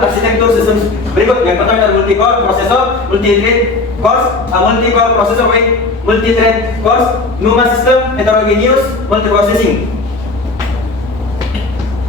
arsitektur sistem berikut. Yang pertama adalah multi-core prosesor, multi-thread cores, multi-core processor with multi-thread cores, NUMA system, heterogeneous multiprocessing.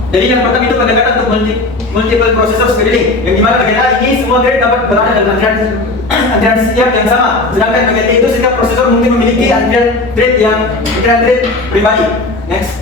Jadi yang pertama itu pendekatan untuk multiple processor scheduling, yang dimana bagian ini semua thread dapat berada dalam antrian setiap yang sama, sedangkan bagian itu setiap prosesor mungkin memiliki antrian thread pribadi. Next.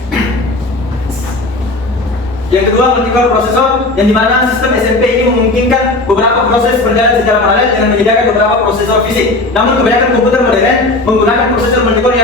Yang kedua, multi-core processor, yang dimana sistem SMP ini memungkinkan beberapa proses berjalan secara paralel dengan menyediakan beberapa prosesor fisik. Namun kebanyakan komputer modern menggunakan prosesor multi-core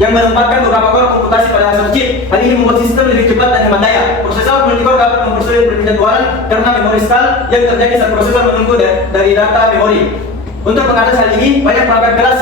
yang menempatkan beberapa core komputasi pada satu chip. Hal ini membuat sistem lebih cepat dan hemat daya. Prosesor multi-core dapat mempersulit penjadwalan karena memori stall yang terjadi saat prosesor menunggu dari data memori. Untuk mengatasi hal ini, banyak perangkat keras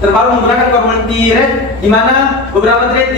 terbaru menggunakan core multi-thread, di mana beberapa thread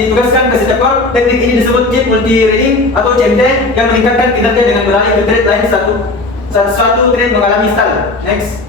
ditugaskan ke setiap core. Teknik ini disebut chip multi-threading atau CMT, yang meningkatkan kinerja dengan beralih ke thread lain satu thread mengalami stall. Next.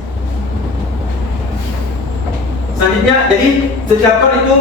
Selanjutnya, jadi setiap core itu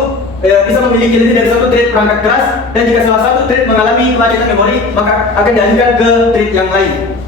bisa memiliki lebih dari satu thread perangkat keras, dan jika salah satu thread mengalami kemacetan memori, maka akan dialihkan ke thread yang lain.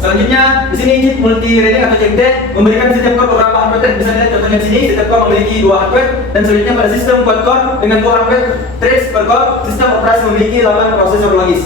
Selanjutnya, di sini chip multi-threading atau CMT memberikan setiap core beberapa hardware thread. Bisa dilihat contohnya di sini, setiap core memiliki 2 hardware, dan selanjutnya pada sistem quad core dengan 2 hardware threads per core, sistem operasi memiliki 8 prosesor logis.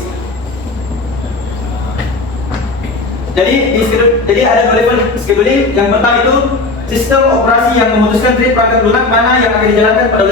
Jadi ada 2 level scheduling. Yang pertama itu sistem operasi yang memutuskan thread perangkat lunak mana yang akan dijalankan pada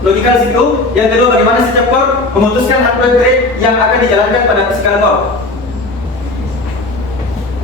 logical CPU. Yang kedua, bagaimana setiap core memutuskan hardware thread yang akan dijalankan pada physical core.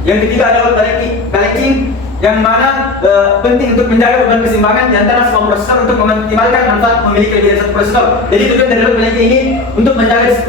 Yang ketiga adalah balancing, yang mana penting untuk menjaga beban keseimbangan di antara semua prosesor untuk mengoptimalkan manfaat memiliki lebih dari satu prosesor. Jadi tujuan dari balancing ini untuk menjaga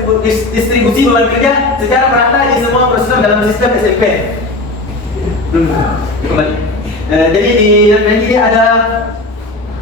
distribusi beban kerja secara merata di semua prosesor dalam sistem SMP. Kembali. Jadi di balancing ini ada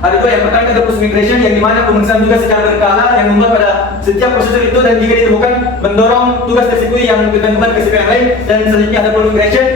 dua. Yang pertama ada post migration, yang dimana pemeriksaan tugas secara berkala yang membuat pada setiap prosesor itu, dan jika ditemukan mendorong tugas ke CPU yang kembali ke CPU yang lain. Dan selanjutnya ada pull migration,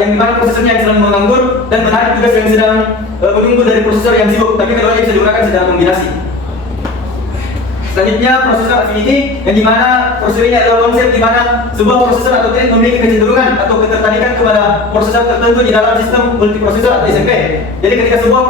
yang dimana prosesornya yang sedang menganggur dan menarik tugas yang sedang menunggu dari prosesor yang sibuk, tapi keduanya bisa digunakan secara kombinasi. Selanjutnya prosesor affinity, yang dimana prosesor ini adalah konsep dimana sebuah prosesor atau thread memiliki kecenderungan atau ketertarikan kepada prosesor tertentu di dalam sistem multiprosesor atau SMP. Jadi ketika sebuah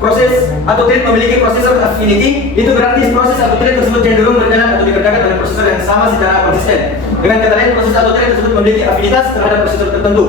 proses atau thread memiliki prosesor affinity, itu berarti proses atau thread tersebut cenderung berjalan atau dikerjakan oleh prosesor yang sama secara konsisten. Dengan kata lain, proses atau thread tersebut memiliki afinitas terhadap prosesor tertentu.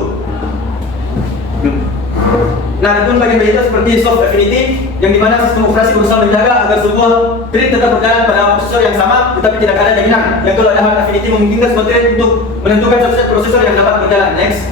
Nah, adapun bagian itu seperti soft affinity, yang dimana sistem operasi berusaha menjaga agar sebuah thread tetap berjalan pada prosesor yang sama, tetapi tidak ada jaminan. Yang kalau ada hard affinity memungkinkan sebuah thread untuk menentukan subset prosesor yang dapat berjalan. Next.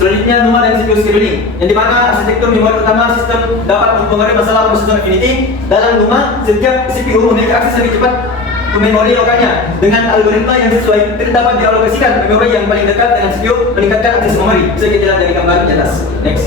Selanjutnya, NUMA dan CPU scheduling, yang dimana arsitektur memori utama sistem dapat mempengaruhi masalah prosesor affinity. Dalam NUMA, setiap CPU memiliki akses lebih cepat ke memori lokalnya dengan algoritma yang sesuai. Dapat dialokasikan memori yang paling dekat dengan CPU, meningkatkan akses memori. Bisa kita lihat dari gambar di atas. Next.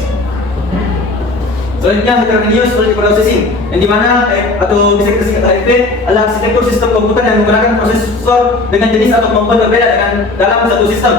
Selanjutnya, heterogeneous multiprocessing, yang dimana atau bisa kita singkat HMP adalah arsitektur sistem komputer yang menggunakan prosesor dengan jenis atau kemampuan berbeda dengan dalam satu sistem.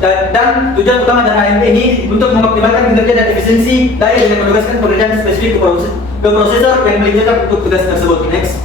Dan tujuan utama dari HMP ini untuk mengoptimalkan kinerja dan efisiensi daya dengan menugaskan pekerjaan spesifik ke prosesor yang paling cocok untuk tugas tersebut. Next.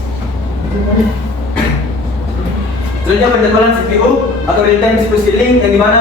Selanjutnya, penjadwalan CPU atau real time CPU scheduling, yang dimana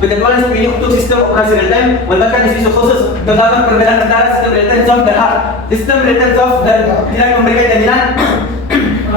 penjadwalan CPU ini untuk sistem operasi real time melibatkan isu khusus tentang perbedaan antara sistem real time soft dan hard. Sistem real time soft dan tidak memberikan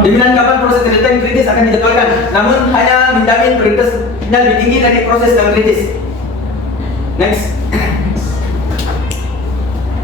jaminan kapan proses real time kritis akan dijadwalkan, namun hanya menjamin prioritasnya lebih tinggi dari proses yang kritis. Next.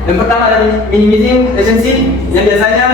Yang pertama adalah minimizing latency, yang biasanya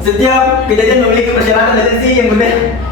setiap kejadian memiliki persyaratan latency yang berbeda.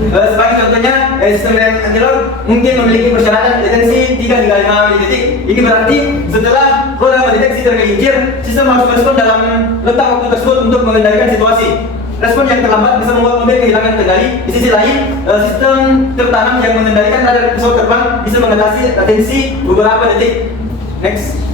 Sebagai contohnya, sistem rem anti-lock mungkin memiliki persyaratan latensi 3 hingga 5 milidetik. Ini berarti setelah roda mendeteksi tergelincir, sistem harus merespon dalam letak waktu tersebut untuk mengendalikan situasi. Respon yang terlambat bisa membuat mobil kehilangan kendali. Di sisi lain, sistem tertanam yang mengendalikan radar pesawat terbang bisa mengatasi latensi beberapa detik. Next.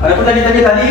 Adapun lanjutannya tadi,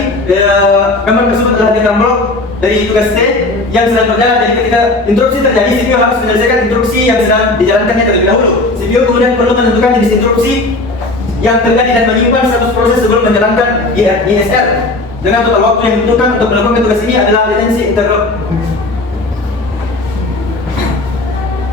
gambar tersebut adalah diagram blok dari tugas T yang sedang berjalan. Jadi ketika interupsi terjadi, CPU harus menyelesaikan interupsi yang sedang dijalankannya terlebih dahulu. CPU kemudian perlu menentukan jenis interupsi yang terjadi dan menyimpan status proses sebelum menjalankan ISR. Dengan total waktu yang dibutuhkan untuk melakukan tugas ini adalah latency interrupt.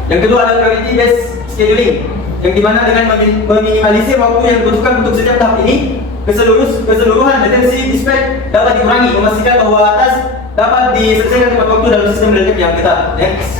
Yang kedua adalah priority based scheduling, yang dimana dengan meminimalisir waktu yang dibutuhkan untuk setiap tahap ini, keseluruhan latency dispatch dapat dikurangi, memastikan bahwa atas dapat diselesaikan tepat waktu dalam sistem real time yang kita. Next.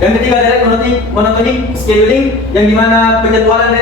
Yang ketiga adalah monotonic scheduling, yang dimana penjadwalan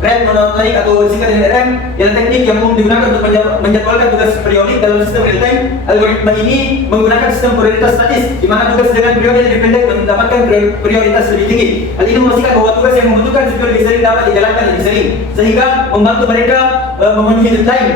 rate monotonic atau disingkat dengan RM yang teknik yang umum digunakan untuk menjadwalkan tugas periodik dalam sistem real time. Algoritma ini menggunakan sistem prioritas statis, di mana tugas dengan periode lebih pendek mendapatkan prioritas lebih tinggi. Hal ini memastikan bahwa tugas yang membutuhkan CPU lebih sering dapat dijalankan lebih sering, sehingga membantu mereka memenuhi deadline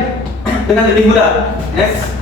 dengan lebih mudah. Next.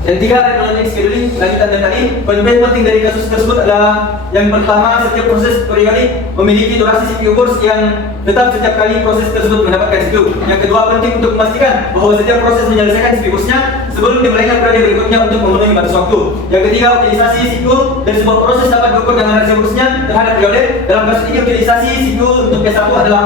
Yang tiga, monotonic scheduling, lanjutan dari tadi. Poin penting dari kasus tersebut adalah yang pertama, setiap proses periodik memiliki durasi CPU burst yang tetap setiap kali proses tersebut mendapatkan CPU. Yang kedua, penting untuk memastikan bahwa setiap proses menyelesaikan CPU burstnya sebelum dimulainya periode berikutnya untuk memenuhi batas waktu. Yang ketiga, utilisasi CPU dari sebuah proses dapat diukur dengan ratio burstnya terhadap periode. Dalam kasus ini, utilisasi CPU untuk P1 adalah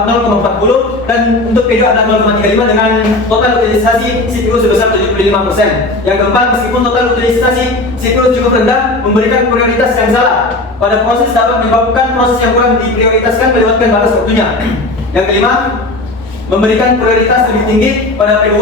0,40 dan untuk P2 adalah 0,35 dengan total utilisasi CPU sebesar 75%. Yang keempat, meskipun total utilisasi CPU cukup rendah, memberikan prioritas yang salah pada proses dapat menyebabkan proses yang kurang diprioritaskan melewatkan batas waktunya. Yang kelima, memberikan prioritas lebih tinggi pada P2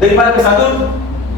daripada P1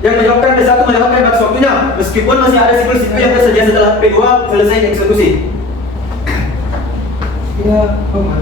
yang menyebabkan P1 melewatkan batas waktunya meskipun masih ada siklus CPU yang tersedia setelah P2 selesai dieksekusi.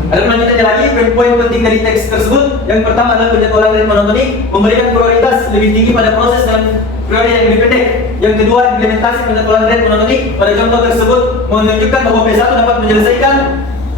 Ada lanjutannya lagi, poin penting dari teks tersebut. Yang pertama adalah penjadwalan rate monotonik, memberikan prioritas lebih tinggi pada proses dan periode yang lebih pendek. Yang kedua, implementasi penjadwalan rate monotonik pada contoh tersebut menunjukkan bahwa P1 dapat menyelesaikan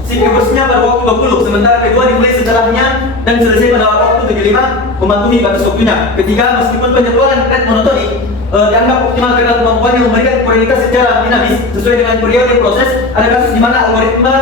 CPU burstnya pada waktu 20, sementara P2 dimulai setelahnya dan selesai pada waktu 75, mematuhi batas waktunya. Ketiga, meskipun penjadwalan rate monotonik dianggap optimal karena kemampuannya memberikan prioritas secara dinamis sesuai dengan periode proses, ada kasus di mana algoritma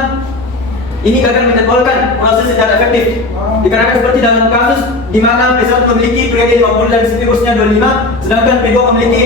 ini gagal menjadwalkan proses secara efektif. Dikarenakan seperti dalam kasus di mana P1 memiliki periode 50 dan CPU burstnya 25, sedangkan P2 memiliki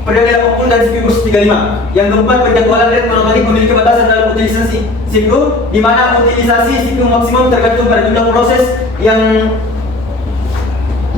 periode 80 dan CPU burst 35. Yang keempat, penjadwalan rate monotonik memiliki batasan dalam utilisasi CPU, di mana utilisasi CPU maksimum tergantung pada jumlah proses yang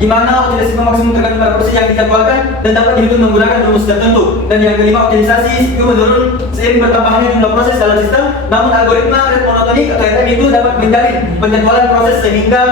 di mana utilisasi maksimum tergantung pada proses yang dijadwalkan dan dapat dihitung menggunakan rumus tertentu. Dan yang kelima, utilisasi CPU menurun seiring bertambahnya jumlah proses dalam sistem. Namun algoritma rate monotonik atau RM itu dapat menjalin penjadwalan proses sehingga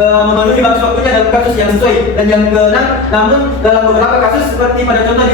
memenuhi batas waktunya dalam kasus yang sesuai. Dan yang keenam, namun dalam beberapa kasus seperti pada contoh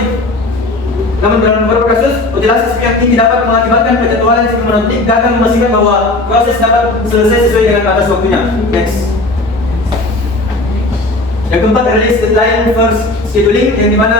namun dalam beberapa kasus, utilisasi CPU yang tinggi dapat mengakibatkan penjadwalan CPU monotonik gagal memastikan bahwa proses dapat selesai sesuai dengan batas waktunya. Next. Yang keempat, release deadline first scheduling, yang dimana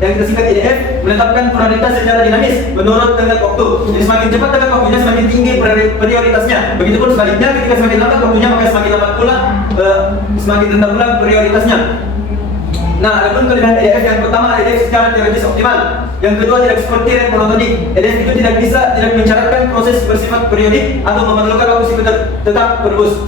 yang kita singkat EDF, menetapkan prioritas secara dinamis menurut tenggat waktu. Jadi semakin cepat tenggat waktunya, semakin tinggi prioritasnya. Begitupun sebaliknya, ketika semakin lambat waktunya, maka semakin lambat pula, semakin rendah pula prioritasnya. Nah, adapun kelebihan EDF yang pertama, EDF secara teoritis optimal. Yang kedua, tidak seperti rate monotonik. EDF itu tidak mencaratkan proses bersifat periodik atau memerlukan waktu CPU tetap berbus.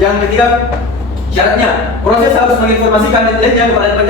Yang ketiga, syaratnya proses harus menginformasikan deadline-nya kepada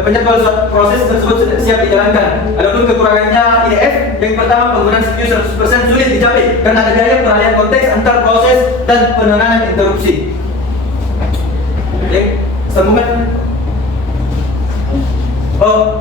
penjadwal proses tersebut sudah siap dijalankan. Adapun kekurangannya EDF, yang pertama, penggunaan CPU 100% sulit dicapai karena adanya peralihan konteks antar proses dan penanganan interupsi. Oke, sambungan.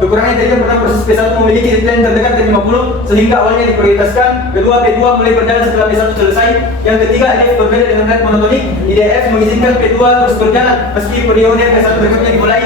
Kekurangannya tadi yang pertama, proses P1 memiliki deadline terdekat dari 50 sehingga awalnya diprioritaskan. Kedua, P2 mulai berjalan setelah P1 selesai. Yang ketiga, EDF berbeda dengan rate monotonik. EDF mengizinkan P2 terus berjalan meski periode P1 berikutnya dimulai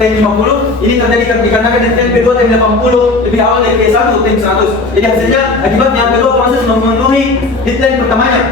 time 50. Ini terjadi dikarenakan deadline P2 time 80 lebih awal dari P1 time 100. Jadi hasilnya akibatnya P2 proses memenuhi deadline pertamanya.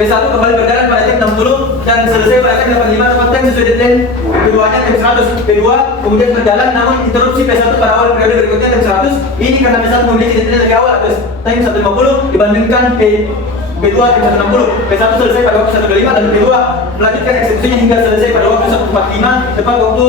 P1 kembali berjalan pada time 60 dan selesai pada time 85 tepat time sesuai deadline. Keduanya time 100. P2 kemudian berjalan namun interupsi P1 pada awal periode berikutnya time 100. Ini karena P1 memiliki deadline lebih awal atau time 150 dibandingkan P2 time 160. P1 selesai pada waktu 125 dan P2 melanjutkan eksekusinya hingga selesai pada waktu 145 tepat waktu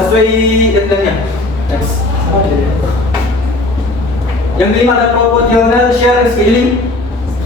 sesuai deadline-nya. Next. Yang kelima ada proportional share scheduling,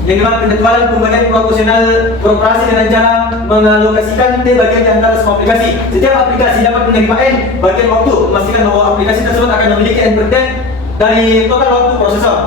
yang dimana penjadwalan pembagian proporsional beroperasi dengan cara mengalokasikan T bagian di antara semua aplikasi. Setiap aplikasi dapat menerima N bagian waktu, memastikan bahwa aplikasi tersebut akan memiliki N per 10 dari total waktu prosesor.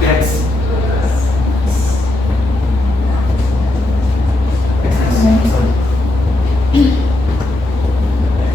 Next.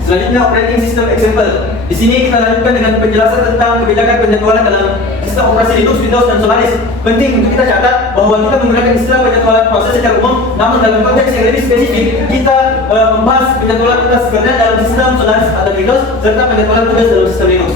Selanjutnya, operating system example. Di sini kita lanjutkan dengan penjelasan tentang kebijakan penjadwalan dalam sistem operasi Linux, Windows, dan Solaris. Penting untuk kita catat bahwa kita menggunakan istilah penjadwalan proses secara umum, namun dalam konteks yang lebih spesifik, kita membahas penjadwalan tugas kerja dalam sistem Solaris atau Windows, serta penjadwalan tugas dalam sistem Linux.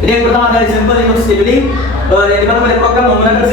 Jadi yang pertama adalah example Linux scheduling, yang dimana pada program menggunakan C++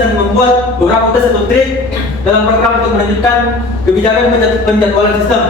dan membuat beberapa tes atau thread dalam program untuk menunjukkan kebijakan penjadwalan sistem.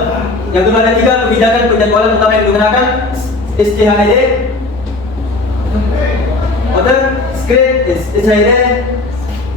Yang kedua ada 3 kebijakan penjadwalan utama yang digunakan: SCHD, order, script, SCHD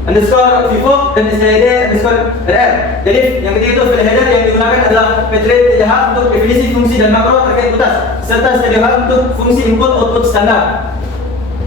underscore FIFO dan SCHD underscore RR. Jadi yang ketiga itu file header yang digunakan adalah pthread TJH untuk definisi fungsi dan makro terkait utas, serta STDH untuk fungsi input output standar.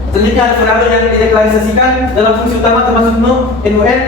Selanjutnya ada variabel yang dideklarasikan dalam fungsi utama termasuk NUN,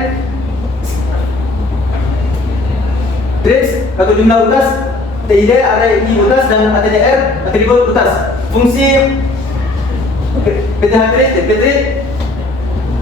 threads atau jumlah utas, TID, array utas, dan ATDR atribut utas. Fungsi pthread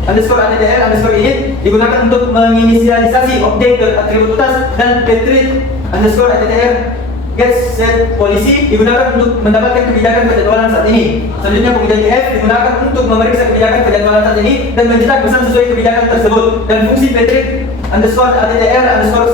underscore ATDR underscore init digunakan untuk menginisialisasi objek ke atribut utas, dan pthread underscore ATDR get set policy digunakan untuk mendapatkan kebijakan penjadwalan saat ini. Selanjutnya penggunaan DF digunakan untuk memeriksa kebijakan penjadwalan saat ini dan mencetak pesan sesuai kebijakan tersebut. Dan fungsi pthread underscore ATDR underscore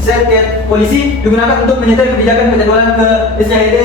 set get policy digunakan untuk menyetel kebijakan penjadwalan ke SCHD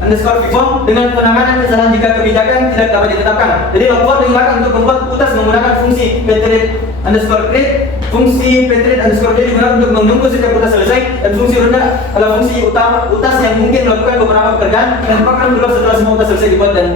underscore FIFO dengan penanganan kesalahan jika kebijakan tidak dapat ditetapkan. Jadi logboard digunakan untuk membuat utas menggunakan fungsi pthread underscore create. Fungsi pthread underscore create digunakan untuk menunggu setiap utas selesai, dan fungsi runda adalah fungsi utama utas yang mungkin melakukan beberapa pekerjaan dan program keluar setelah semua utas selesai dibuat dan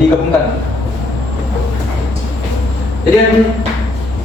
digabungkan. Jadi yang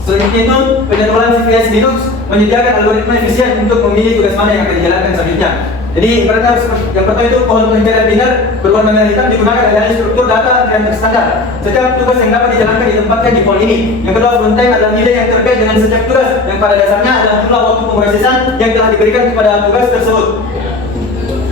selanjutnya itu penjadwalan CVS Linux menyediakan algoritma efisien untuk memilih tugas mana yang akan dijalankan selanjutnya. Jadi ibaratnya yang pertama itu pohon pencarian biner berwarna merah hitam digunakan adalah struktur data yang terstandar. Setiap tugas yang dapat dijalankan ditempatkan di pohon ini. Yang kedua, runtime adalah nilai yang terkait dengan setiap tugas yang pada dasarnya adalah jumlah waktu pemrosesan yang telah diberikan kepada tugas tersebut.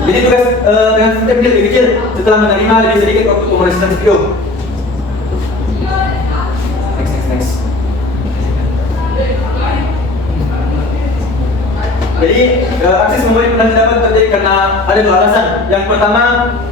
Jadi tugas dengan setiap nilai lebih kecil setelah menerima lebih sedikit waktu pemrosesan CPU. Next. Jadi akses memori pernah dapat terjadi karena ada dua alasan. Yang pertama,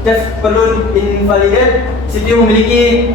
cache perlu invalidate. CPU memiliki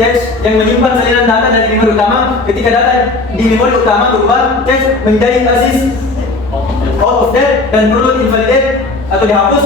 cache yang menyimpan salinan data dari memori utama. Ketika data di memori utama berubah, cache menjadi basis out of date dan perlu invalidate atau dihapus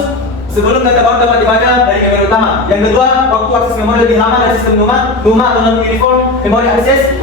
sebelum data baru dapat dibaca dari memori utama. Yang kedua, waktu akses memori lebih lama dari sistem NUMA atau non-uniform memory access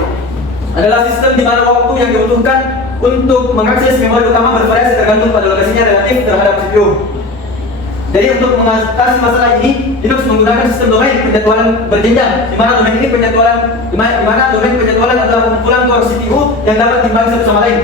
adalah sistem di mana waktu yang dibutuhkan untuk mengakses memori utama bervariasi tergantung pada lokasinya relatif terhadap CPU. Jadi untuk mengatasi masalah ini, Linux menggunakan sistem domain penjadwalan berjenjang, di mana domain ini di mana domain penjadwalan adalah kumpulan core CPU yang dapat dibagi satu sama lain.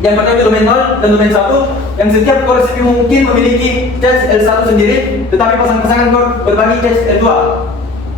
Yang pertama itu domain 0 dan domain 1, yang setiap core CPU mungkin memiliki cache L1 sendiri, tetapi pasang-pasangan core berbagi cache L2.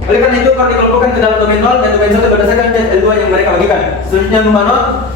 Oleh karena itu, core dikelompokkan ke dalam domain 0 dan domain 1 berdasarkan cache L2 yang mereka bagikan. Selanjutnya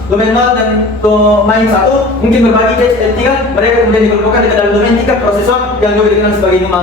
domain 0 dan domain 1 mungkin berbagi cache L3, mereka kemudian dikelompokkan ke dalam domain 3 prosesor yang juga dikenal sebagai NUMA.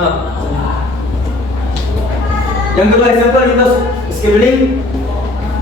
Yang kedua, example Windows scheduling.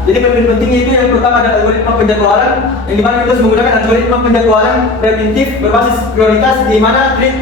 Jadi pentingnya itu yang pertama adalah algoritma penjadwalan, yang dimana Windows menggunakan algoritma penjadwalan preventif berbasis prioritas, di mana thread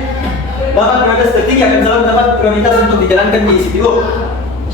dapat prioritas tertinggi akan selalu dapat prioritas untuk dijalankan di CPU.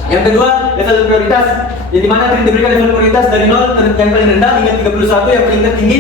Yang kedua, level prioritas, yang dimana thread diberikan level prioritas dari 0 yang paling rendah hingga 31 yang paling tertinggi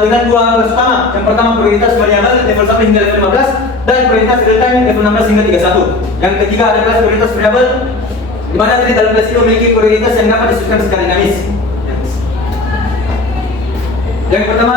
dengan dua kelas utama. Yang pertama prioritas variabel level 1 hingga level 15 dan prioritas real time level 16 hingga 31. Yang ketiga ada kelas prioritas variabel, di mana thread dalam kelas ini memiliki prioritas yang dapat disesuaikan secara dinamis. Yang pertama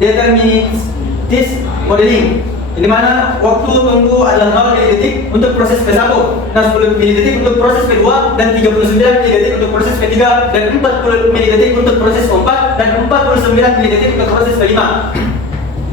deterministis modeling, di mana waktu tunggu adalah 0 milidetik untuk proses P1, 10 milidetik untuk proses P2, dan 39 milidetik untuk proses P3, dan 40 milidetik untuk proses P4, dan 49 milidetik untuk proses P5.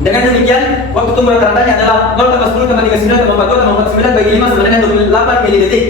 Dengan demikian, waktu tunggu rata-ratanya adalah 0 tambah 10 tambah 39 tambah 42 tambah 49 bagi 5 sama dengan 28 milidetik.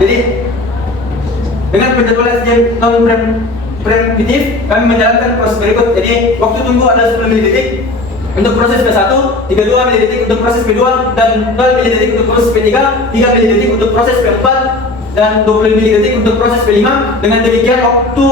Jadi, dengan penjadwalan yang non-preemptif, kami menjalankan proses berikut. Jadi, waktu tunggu adalah 10 milidetik untuk proses P1, 32 milidetik untuk proses P2, dan 0 milidetik untuk proses P3, 3 milidetik untuk proses P4, dan 20 milidetik untuk proses P5. Dengan demikian, waktu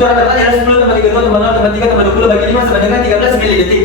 rata-rata adalah 10 tambah 32 tambah 0 tambah 3 tambah 20 bagi 5 sama dengan 13 milidetik.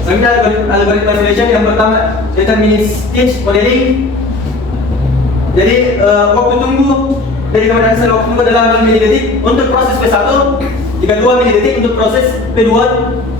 Selanjutnya algoritma simulation yang pertama deterministis modeling. Jadi waktu tunggu dari kemudian hasil waktu tunggu adalah 0 milidetik untuk proses P1, 32 milidetik untuk proses P2,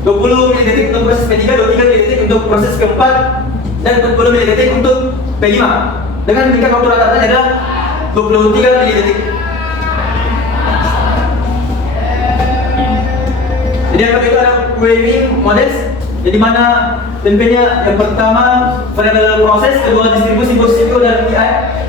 20 milidetik untuk proses P3, 23 milidetik untuk proses P4, dan 40 milidetik untuk P5. Dengan demikian waktu rata-rata adalah 23 milidetik. Jadi yang kedua itu ada queuing models, jadi mana tempenya yang pertama variabel proses, kedua distribusi bus CPU dan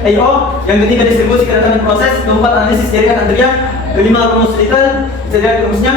I/O, yang ketiga distribusi kedatangan proses, keempat analisis jaringan antrian, kelima rumus detail, jaringan rumusnya,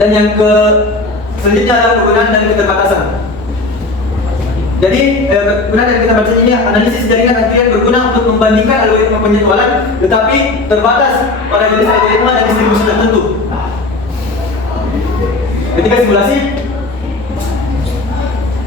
dan yang selanjutnya adalah penggunaan dan keterbatasan. Jadi kegunaan yang kita baca ini analisis jaringan antrian berguna untuk membandingkan algoritma penjadwalan, tetapi terbatas pada jenis algoritma dan distribusi tertentu. Ketika simulasi,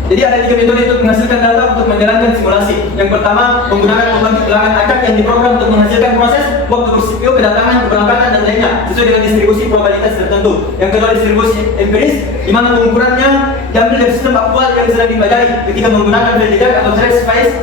jadi ada 3 metode untuk menghasilkan data untuk menjalankan simulasi. Yang pertama, menggunakan pembangkit tegangan acak yang diprogram untuk menghasilkan proses, waktu CPU, kedatangan, keberangkatan, dan lainnya sesuai dengan distribusi probabilitas tertentu. Yang kedua, distribusi empiris, di mana pengukurannya diambil dari sistem aktual yang sedang dipelajari ketika menggunakan Federated atau trace space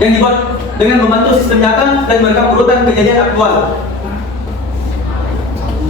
yang dibuat dengan membantu sistem nyata dan merekam urutan kejadian aktual.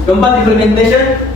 Keempat, implementation.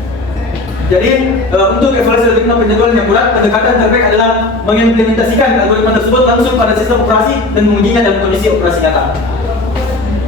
Jadi untuk evaluasi algoritma penjadwalan yang akurat, pendekatan terbaik adalah mengimplementasikan algoritma tersebut langsung pada sistem operasi dan mengujinya dalam kondisi operasi nyata.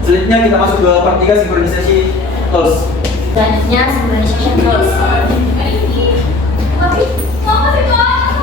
Selanjutnya kita masuk ke part 3, sinkronisasi tools. Selanjutnya synchronization tools.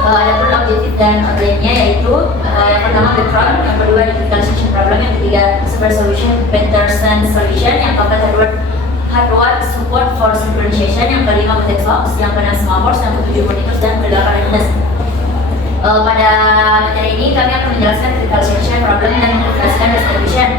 Ada objektif dan outline-nya yaitu yang pertama background, yang kedua digitalization problem, yang ketiga super solution, Peterson solution, yang keempat hardware support for synchronization, yang kelima multi-box, yang keenam semaphores, yang ketujuh monitors, dan kedelapan readiness. Pada materi ini kami akan menjelaskan digitalization problem dan menjelaskan distribution,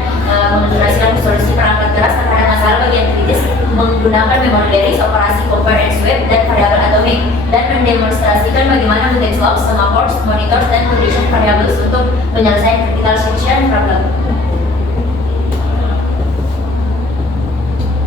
menjelaskan solusi perangkat keras terhadap masalah bagian kritis menggunakan memori baris, operasi compare and sweep, dan variabel atomik, dan mendemonstrasikan bagaimana multi-box, semaphores, monitors, dan condition variables untuk penyelesaian digitalization problem.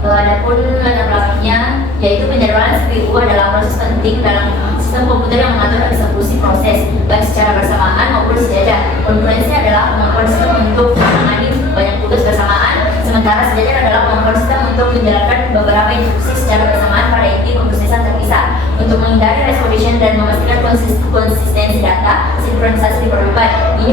Adapun latar belakangnya, yaitu penjadwalan CPU adalah proses penting dalam sistem komputer yang mengatur eksekusi proses, baik secara bersamaan maupun sejajar. Konkurensi adalah kemampuan sistem untuk menangani banyak tugas bersamaan, sementara sejajar adalah kemampuan sistem untuk menjalankan beberapa instruksi secara bersamaan pada inti pemrosesan terpisah. Untuk menghindari race collision dan memastikan konsistensi data, sinkronisasi diperlukan. Ini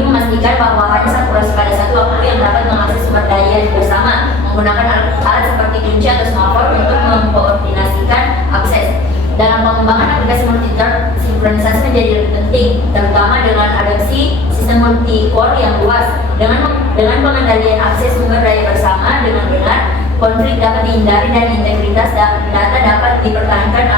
memastikan bahwa hanya satu proses pada satu waktu yang dapat mengakses sumber daya bersama, menggunakan alat seperti kunci atau semafor untuk mengkoordinasikan akses. Dalam pengembangan aplikasi multi-thread, sinkronisasi menjadi lebih penting, terutama dengan adopsi sistem multi-core yang luas. Dengan pengendalian akses sumber daya bersama dengan benar, konflik dapat dihindari dan integritas data dapat dipertahankan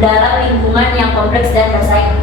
dalam lingkungan yang kompleks dan bersaing.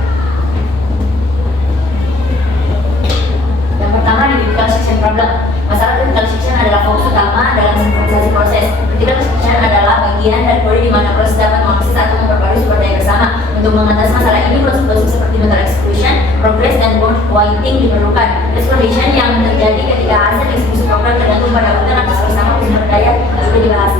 Yang pertama, di critical section problem. Masalah critical section adalah fokus utama dalam sinkronisasi proses. Critical section adalah bagian dari kode di mana proses dapat mengakses atau memperbarui sumber daya bersama. Untuk mengatasi masalah ini, proses-proses seperti metal exclusion, progress, dan bound waiting diperlukan. Exclusion yang terjadi ketika hasil eksekusi program tergantung pada urutan akses bersama sumber daya sudah dibahas.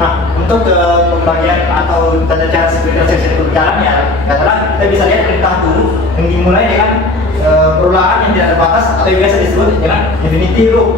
Nah, untuk pembagian atau tata cara critical section itu berjalan ya, katakanlah kita bisa lihat perintah dulu yang dimulai dengan perulangan yang tidak terbatas atau yang biasa disebut dengan infinity loop.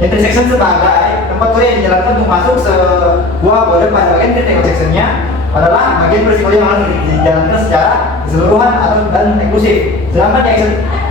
Intersection sebagai tempat kode yang dijalankan untuk masuk sebuah kode pada bagian critical sectionnya adalah bagian berisiko yang harus dijalankan secara keseluruhan atau dan eksklusif. Sedangkan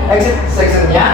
exit sectionnya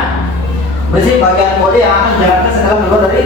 berisi bagian kode yang akan dijalankan setelah keluar dari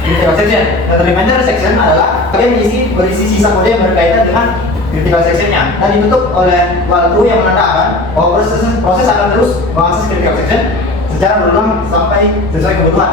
critical section. Dan remainder section adalah bagian berisi sisa kode yang berkaitan dengan critical sectionnya dan ditutup oleh while yang menandakan bahwa proses akan terus mengakses critical section secara berulang sampai sesuai kebutuhan.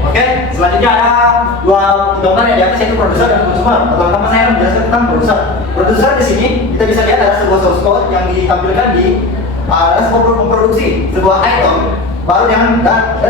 Oke, selanjutnya ada dua gambar yang di atas, yaitu produser dan consumer. Pertama-tama saya akan menjelaskan tentang produser. Produser di sini kita bisa lihat ada sebuah source code yang ditampilkan di ada sebuah memproduksi sebuah item baru dan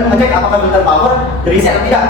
mengecek apakah filter power terisi atau tidak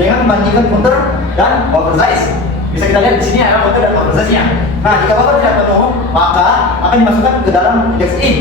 dengan membandingkan filter dan buffer size. Bisa kita lihat di sini ada buffer dan buffer size-nya. Nah, jika buffer tidak penuh, maka akan dimasukkan ke dalam index in.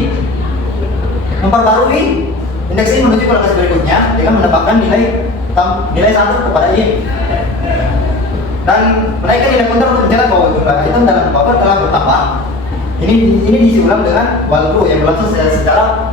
Memperbarui index in menuju ke lokasi berikutnya dengan menambahkan nilai 1 kepada in. Dan menaikkan nilai counter untuk mencatat bahwa jumlah item dalam buffer telah bertambah. Ini diisi ulang dengan while true yang berlangsung secara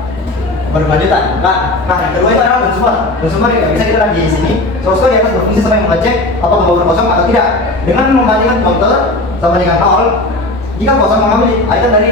berkelanjutan. Nah, yang kedua itu adalah consumer. Consumer yang bisa kita lihat di sini. Source code di atas berfungsi sampai mengecek apakah buffer kosong atau tidak. Dengan membandingkan counter sama dengan 0, jika kosong mengambil item dari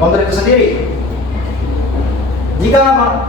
counter itu sendiri. Jika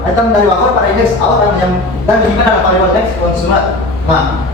item dari buffer pada index out dan menyimpan dalam variable text consumer. Nah,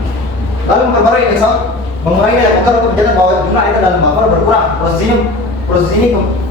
lalu memperbarui index out, mengurangi nilai counter untuk mencatat bahwa jumlah item dalam buffer berkurang.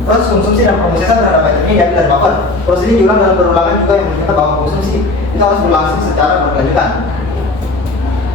Proses konsumsi dan pemrosesan terhadap item ini diambil dari buffer. Proses ini diulang dalam berulangan juga yang menunjukkan bahwa konsumsi itu harus berlangsung secara berkelanjutan.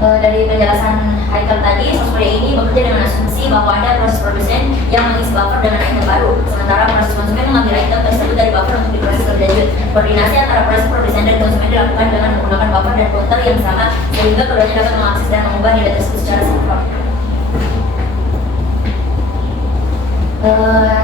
Dari penjelasan Haikal tadi, software ini bekerja dengan asumsi bahwa ada proses produsen yang mengisi buffer dengan item baru, sementara proses konsumen mengambil item tersebut dari buffer untuk diproses lebih lanjut. Koordinasi antara proses produsen dan konsumen dilakukan dengan menggunakan buffer dan counter yang sama, sehingga keduanya dapat mengakses dan mengubah nilai tersebut secara sinkron.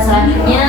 Selanjutnya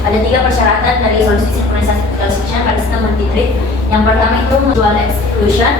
ada 3 persyaratan dari solusi sinkronisasi critical section pada sistem multi-thread. Yang pertama itu dual exclusion,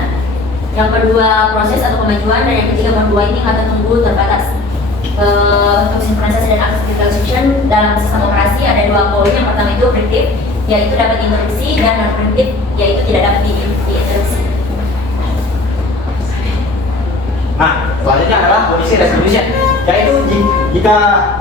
yang kedua proses atau kemajuan, dan yang ketiga bound waiting atau tunggu terbatas. Untuk sinkronisasi dan akses critical section dalam sistem operasi ada 2 poin. Yang pertama itu preemptive, yaitu dapat diinterupsi, dan non preemptive, yaitu tidak dapat diinterupsi. Nah, selanjutnya adalah kondisi resolution, yaitu jika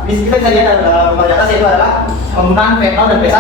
kita bisa lihat dalam gambar di atas, yaitu adalah penggunaan P0 dan P1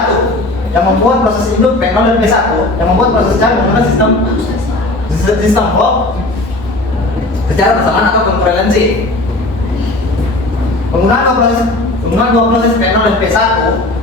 yang membuat proses induk P0 dan P1 yang membuat prosesnya menggunakan sistem clock secara bersamaan atau konkurensi. Penggunaan dua proses P0 dan P1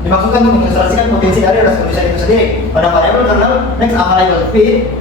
dimaksudkan untuk mengilustrasikan potensi dari resolution itu sendiri. Pada variabel kernel next available speed,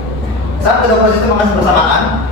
saat kedua proses itu mengakses bersamaan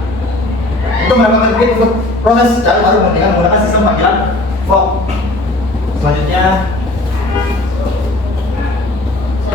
untuk mendapatkan speed untuk proses secara baru dengan menggunakan sistem panggilan fork. Selanjutnya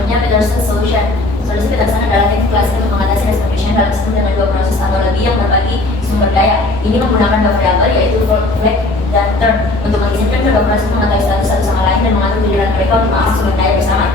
Peterson solution. Solusi Peterson adalah teknik klasik untuk mengatasi resolution dalam sistem dengan 2 proses atau lebih yang berbagi sumber daya. Ini menggunakan 2 variabel, yaitu flag dan turn, untuk mengizinkan kedua proses mengetahui status satu sama lain dan mengatur giliran mereka untuk mengakses sumber daya bersama.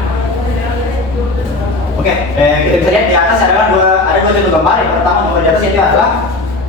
Oke, kita bisa lihat di atas adalah ada dua contoh gambar. Yang pertama gambar di atas itu adalah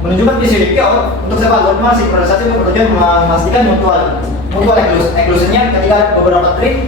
menunjukkan visi layout untuk sebuah algoritma sinkronisasi untuk bertujuan memastikan mutual exclusionnya ketika beberapa thread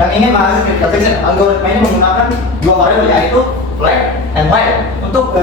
yang ingin menghasilkan critical section. Algoritma ini menggunakan dua variabel yaitu flag and while. Untuk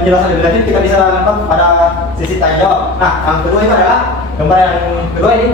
penjelasan lebih lanjut kita bisa nonton pada sesi tanya jawab. Nah, yang kedua itu adalah gambar yang kedua ini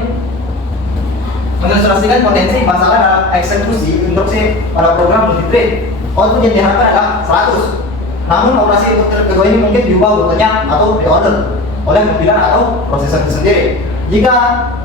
mengilustrasikan potensi masalah dalam eksekusi instruksi pada program multithread. Output yang diharapkan adalah 100. Namun operasi untuk thread kedua ini mungkin diubah rutenya atau reorder oleh kompiler atau prosesor itu sendiri. Jika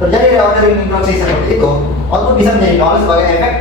terjadi reordering instruksi seperti itu, output bisa menjadi 0 sebagai efek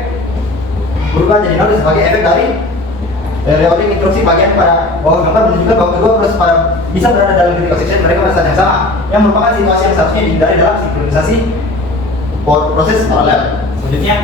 berubah jadi 0 sebagai efek dari reordering instruksi bagian pada bawah gambar menunjukkan bahwa kedua proses bisa berada dalam critical section mereka pada saat yang sama, yang merupakan situasi yang seharusnya dihindari dalam sinkronisasi proses paralel. Selanjutnya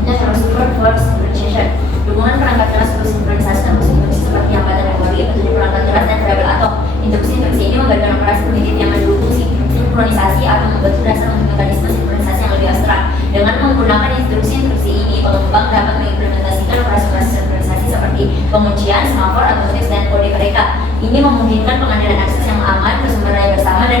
transfer for synchronization. Dukungan perangkat keras untuk sinkronisasi dan instruksi seperti yang pada memori, petunjuk perangkat keras dan variabel atau instruksi ini memberikan operasi primitif yang mendukung sinkronisasi atau membentuk dasar untuk mekanisme sinkronisasi yang lebih abstrak. Dengan menggunakan instruksi ini, pengembang dapat mengimplementasikan operasi-operasi sinkronisasi seperti penguncian, semafor, atau teks dan kode mereka. Ini memungkinkan pengambilan akses yang aman ke sumber daya bersama dan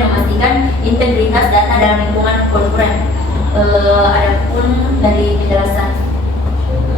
memastikan integritas data dalam lingkungan konkuren. Adapun dari penjelasan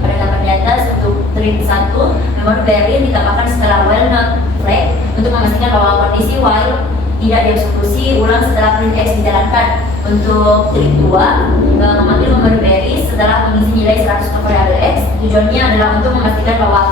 pada gambar di atas untuk thread 1, memori variant ditambahkan setelah while not flag untuk memastikan bahwa kondisi while tidak dieksekusi ulang setelah print x dijalankan. Untuk thread 2, memanggil memori variant setelah mengisi nilai 100 ke variabel x. Tujuannya adalah untuk memastikan bahwa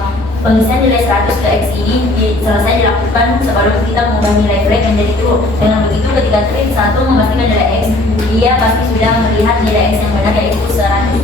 pengisian nilai 100 ke x ini selesai dilakukan sebelum kita mengubah nilai flag menjadi true. Dengan begitu, ketika thread 1 memastikan nilai x, dia pasti sudah melihat nilai x yang benar yaitu 100.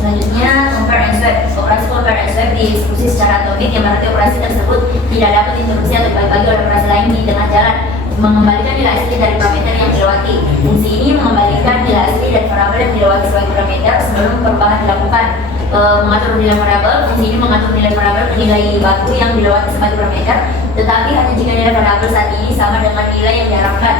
Selanjutnya, compare and swap. Operasi compare and swap dieksekusi secara atomik, yang berarti operasi tersebut tidak dapat interupsi atau dibagi oleh operasi lain di tengah jalan. Mengembalikan nilai asli dari parameter yang dilewati. Fungsi ini mengembalikan nilai asli dari variabel yang dilewati sebagai parameter sebelum perubahan dilakukan. Mengatur nilai variabel, fungsi ini mengatur nilai variabel ke nilai baru yang dilewati sebagai parameter, tetapi hanya jika nilai variabel saat ini sama dengan nilai yang diharapkan.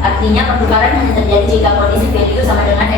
Artinya pertukaran hanya terjadi jika kondisi value sama dengan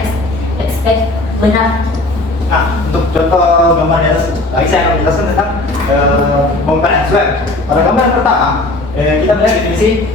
expect benar. Nah, untuk contoh gambar di atas, lagi saya akan menjelaskan tentang compare and swap. Pada gambar yang pertama, kita melihat definisi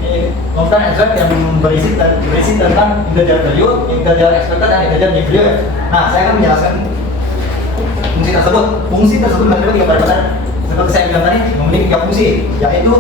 compare and swap yang berisi tentang integer value, integer expected, dan integer new value. Nah, saya akan menjelaskan fungsi tersebut. Fungsi tersebut menerima tiga parameter. Seperti saya bilang tadi, memiliki tiga fungsi, yaitu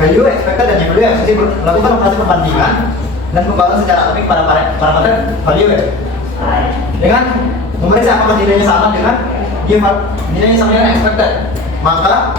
value, expected, dan new value yang fungsi melakukan operasi perbandingan dan pembaruan secara atomik pada parameter value. Dengan memeriksa apakah nilainya sama dengan nilainya sama dengan expected, maka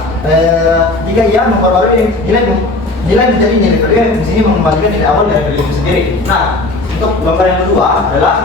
jika ia memperbarui nilai menjadi nilai value, fungsi ini mengembalikan nilai awal dari value itu sendiri. Nah, untuk gambar yang kedua adalah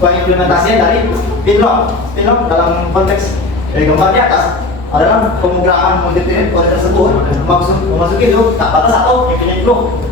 pengimplementasian dari pinlock. Pinlock dalam konteks gambar di atas adalah pemrograman multithread kode tersebut memasuki loop tak batas atau infinite loop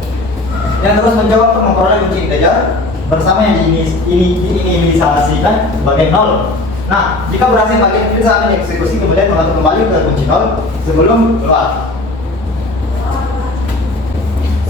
yang terus menjawab untuk memperoleh kunci integer bersama yang diinisialisasikan sebagai 0. Nah, jika berhasil bagian itu saat eksekusi kemudian mengatur kembali ke kunci 0 sebelum keluar.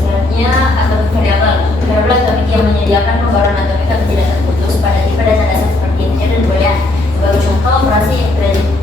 Selanjutnya, atomik variabel. Variabel atomik yang menyediakan pembaruan atomik atau tidak terputus pada tipe dasar seperti integer dan boolean. Sebagai contoh, operasi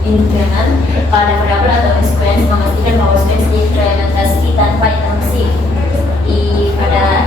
increment pada variabel atau sequence memastikan bahwa sequence diimplementasi tanpa interupsi. Seperti pada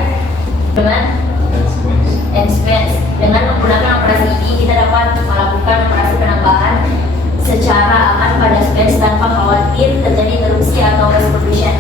sequence. Dengan menggunakan operasi ini, kita dapat melakukan operasi penambahan secara aman pada sequence tanpa khawatir terjadi interupsi atau overproduction.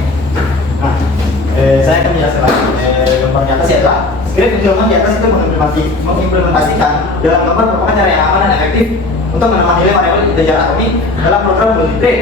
Nah, saya akan menjelaskan lagi. Gambar di atas adalah script penjelasan di atas itu mengimplementasikan dalam gambar merupakan cara yang aman dan efektif untuk menambah nilai variabel integer atomik dalam program multithread.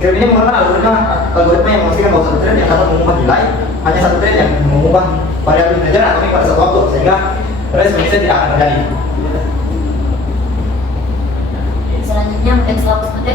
Script ini menggunakan algoritma yang memastikan bahwa satu thread yang dapat mengubah nilai hanya satu thread yang mengubah variabel integer atomik pada satu waktu, sehingga responnya tidak akan terjadi. Selanjutnya, mutex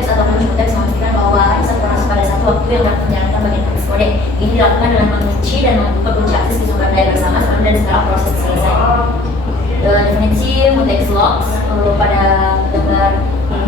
ataupun mutex memastikan bahwa ada satu proses pada satu waktu yang dapat menjalankan bagian teks kode. Ini dilakukan dengan mengunci dan membuka kunci akses ke sumber daya bersama dan setelah proses selesai. Definisi mutex logs pada gambar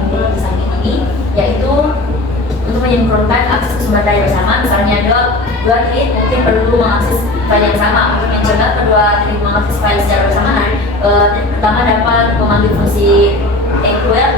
di samping ini yaitu untuk menyempurnakan akses ke sumber daya bersama. Misalnya ada dua thread mungkin perlu mengakses file yang sama. Untuk mencegah kedua thread mengakses file secara bersamaan, pertama dapat memanggil fungsi equal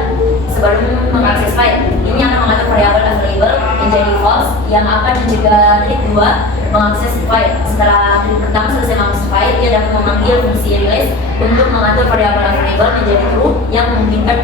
sebelum mengakses file. Ini akan mengatur variabel available menjadi false yang akan mencegah trik kedua mengakses file. Setelah trik pertama selesai mengakses file, dia dapat memanggil fungsi release untuk mengatur variabel available menjadi true yang memungkinkan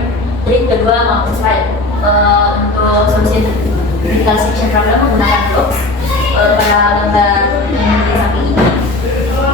trik kedua mengakses file. Untuk solusi critical section problem menggunakan blocks pada gambar yang di samping ini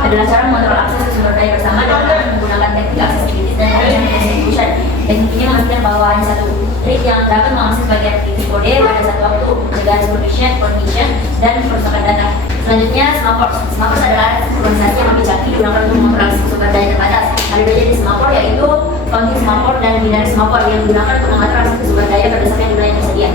adalah cara mengontrol akses ke sumber daya bersama dengan menggunakan teknik accessibility dan teknik execution. Teknik ini memastikan bahwa hanya satu trik yang dapat mengakses bagian aktivitas kode pada satu waktu, mencegah supervision, condition, dan perusakan data. Selanjutnya, Semaphore. Semaphore adalah organisasi yang lebih canggih digunakan untuk mengontrol sumber daya terbatas. Ada dua jenis Semaphore, yaitu counting Semaphore dan binary Semaphore yang digunakan untuk mengatur akses ke sumber daya berdasarkan jumlah yang tersedia.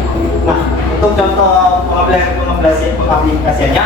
Nah, untuk contoh pengaplikasiannya,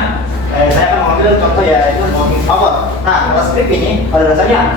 saya akan mengambil contoh yaitu counting Semaphore. Nah, kalau script ini pada dasarnya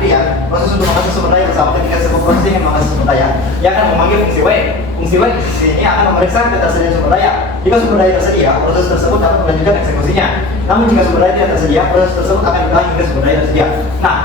proses untuk mengakses sumber daya bersama ketika sebuah proses yang mengakses sumber daya, dia akan memanggil fungsi wait. Fungsi wait di sini akan memeriksa ketersediaan sumber daya. Jika sumber daya tersedia, proses tersebut dapat melanjutkan eksekusinya. Namun jika sumber daya tidak tersedia, proses tersebut akan ditahan hingga sumber daya tersedia. Nah,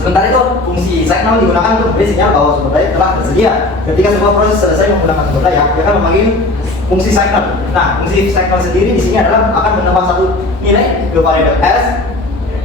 sementara itu fungsi signal digunakan untuk memberi sinyal bahwa sumber daya telah tersedia. Ketika sebuah proses selesai menggunakan sumber daya, dia akan memanggil fungsi signal. Nah, fungsi signal sendiri di sini adalah akan menambah satu nilai ke variabel s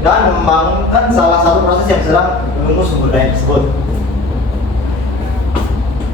dan membangunkan salah satu proses yang sedang menunggu sumber daya tersebut.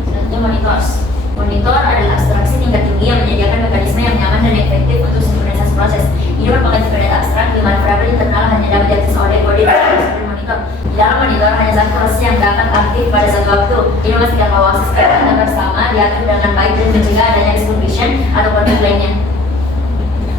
Selanjutnya monitors. Monitor adalah abstraksi tingkat tinggi yang menyediakan mekanisme yang nyaman dan efektif untuk sinkronisasi proses. Ini merupakan sebuah data abstrak di mana variabel internal hanya dapat diakses oleh kode dan monitor. Di dalam monitor hanya satu proses yang dapat aktif pada satu waktu. Ini memastikan bahwa akses ke data bersama diatur dengan baik dan mencegah adanya exclusion atau konflik lainnya.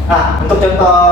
Nah, untuk contoh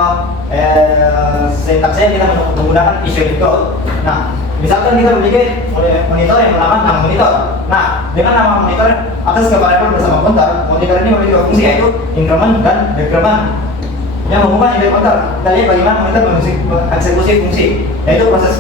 sintaksnya kita menggunakan issued code. Nah, misalkan kita memiliki monitor yang bernama nama monitor. Nah, dengan nama monitor akses ke variabel bersama counter, monitor ini memiliki dua fungsi yaitu increment dan decrement yang menghubungkan ide counter. Kita lihat bagaimana monitor mengeksekusi fungsi, yaitu proses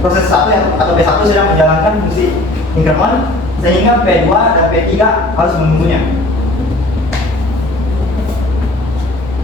1 atau B1 sedang menjalankan fungsi increment sehingga P2 dan P3 harus menunggunya.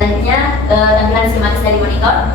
Selanjutnya, tampilan skematis dari monitor.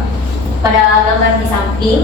Pada gambar di samping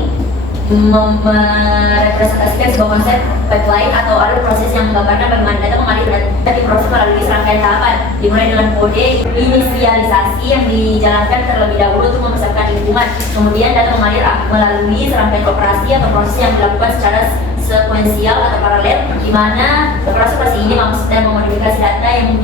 merepresentasikan sebuah konsep pipeline atau alur proses yang menggambarkan bagaimana data mengalir dan diproses melalui serangkaian tahapan, dimulai dengan kode inisialisasi yang dijalankan terlebih dahulu untuk mempersiapkan lingkungan. Kemudian data mengalir melalui serangkaian operasi atau proses yang dilakukan secara sekuensial atau paralel, di mana operasi ini maksudnya memodifikasi data yang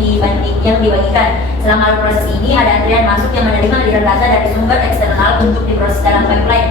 dibagikan. Selama alur proses ini ada antrian masuk yang menerima aliran data dari sumber eksternal untuk diproses dalam pipeline.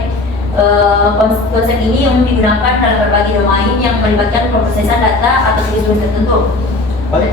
Konsep ini umum digunakan dalam berbagai domain yang melibatkan pemrosesan data atau jenis tertentu. Oke,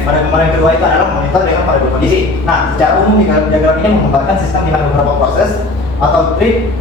pada gambar yang kedua itu adalah monitor dengan variabel kondisi. Nah, secara umum diagram ini menggambarkan sistem di mana beberapa proses atau tree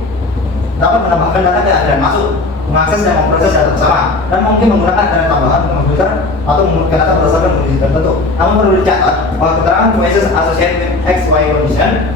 dapat menambahkan data ke antrian masuk, mengakses dan memproses data bersama, dan mungkin menggunakan antrian tambahan komputer atau mengumpulkan data berdasarkan kondisi tertentu. Namun perlu dicatat bahwa keterangan choices associated with X, Y condition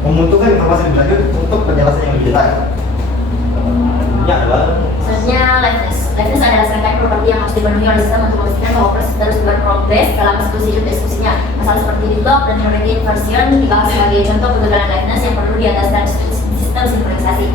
membutuhkan informasi lebih lanjut untuk penjelasan yang lebih detail. Ini adalah selanjutnya liveness. Liveness adalah serangkaian properti yang harus dipenuhi oleh sistem untuk memastikan bahwa proses terus berprogres dalam eksekusi eksekusinya. Masalah seperti deadlock dan memory inversion dibahas sebagai contoh kegagalan liveness yang perlu diatasi dalam sistem sinkronisasi.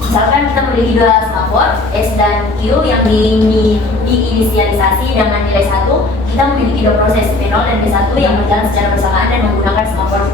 Misalkan kita memiliki dua semaphore S dan Q yang diinisialisasi dengan nilai 1, kita memiliki dua proses P0 dan P1 yang berjalan secara bersamaan dan menggunakan semaphore.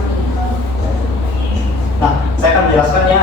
Nah, saya akan menjelaskannya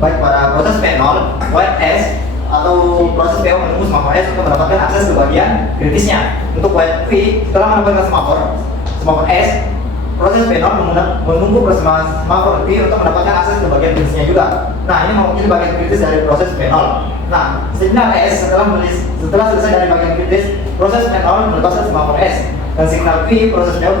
baik pada proses P0, wait S, atau proses PO menunggu semaphore S untuk mendapatkan akses ke bagian kritisnya. Untuk wait Q, setelah mendapatkan semaphore S, proses P0 menunggu semaphore Q untuk mendapatkan akses ke bagian kritisnya juga. Nah, ini mewakili bagian kritis dari proses P0. Nah, signal S setelah selesai dari bagian kritis, proses P0 melepaskan semaphore S, dan signal Q, proses PO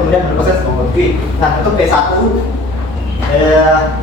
kemudian melepaskan semaphore Q. Nah, untuk P1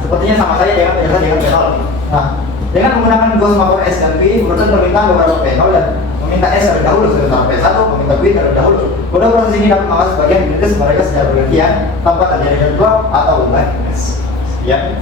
sepertinya sama saja dengan penjelasan dengan P0. Nah, dengan menggunakan dua semaphore S dan Q, proses permintaan beberapa P0 dan meminta S terlebih dahulu, sementara P1 meminta Q terlebih dahulu. Kedua proses ini dapat mengakses bagian kritis mereka secara bergantian tanpa terjadi deadlock atau liveness. Sekian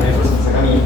dari proses kami.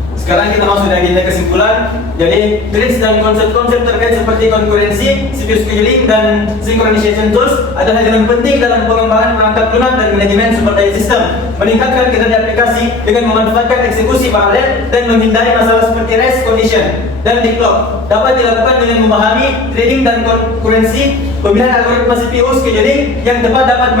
Sekarang kita masuk dari kesimpulan. Jadi, tricks dan konsep-konsep terkait seperti konkurensi, CPU scaling, dan synchronization tools adalah yang penting dalam pengembangan perangkat lunak dan manajemen sumber daya sistem. meningkatkan kinerja aplikasi dengan memanfaatkan eksekusi paralel dan menghindari masalah seperti race condition dan deadlock. Dapat dilakukan dengan memahami trading dan konkurensi. Pemilihan algoritma CPU scheduling yang tepat dapat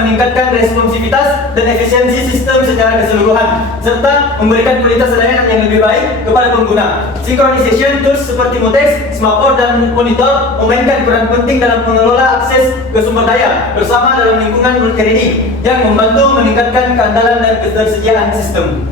meningkatkan responsivitas dan efisiensi sistem secara keseluruhan, serta memberikan kualitas layanan yang lebih baik kepada pengguna. Synchronization tools seperti Mutex, Smartboard, dan Monitor memainkan peran penting dalam mengelola akses ke sumber daya bersama dalam lingkungan multi-trading yang membantu meningkatkan keandalan dan ketersediaan sistem.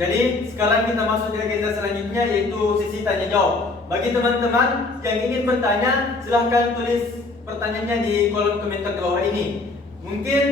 Jadi sekarang kita masuk ke agenda selanjutnya, yaitu sesi tanya jawab. Bagi teman-teman yang ingin bertanya, silahkan tulis pertanyaannya di kolom komentar di bawah ini. Mungkin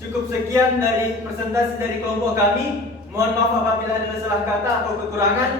cukup sekian dari presentasi dari kelompok kami. Mohon maaf apabila ada salah kata atau kekurangan.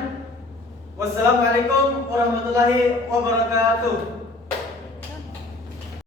Wassalamualaikum warahmatullahi wabarakatuh.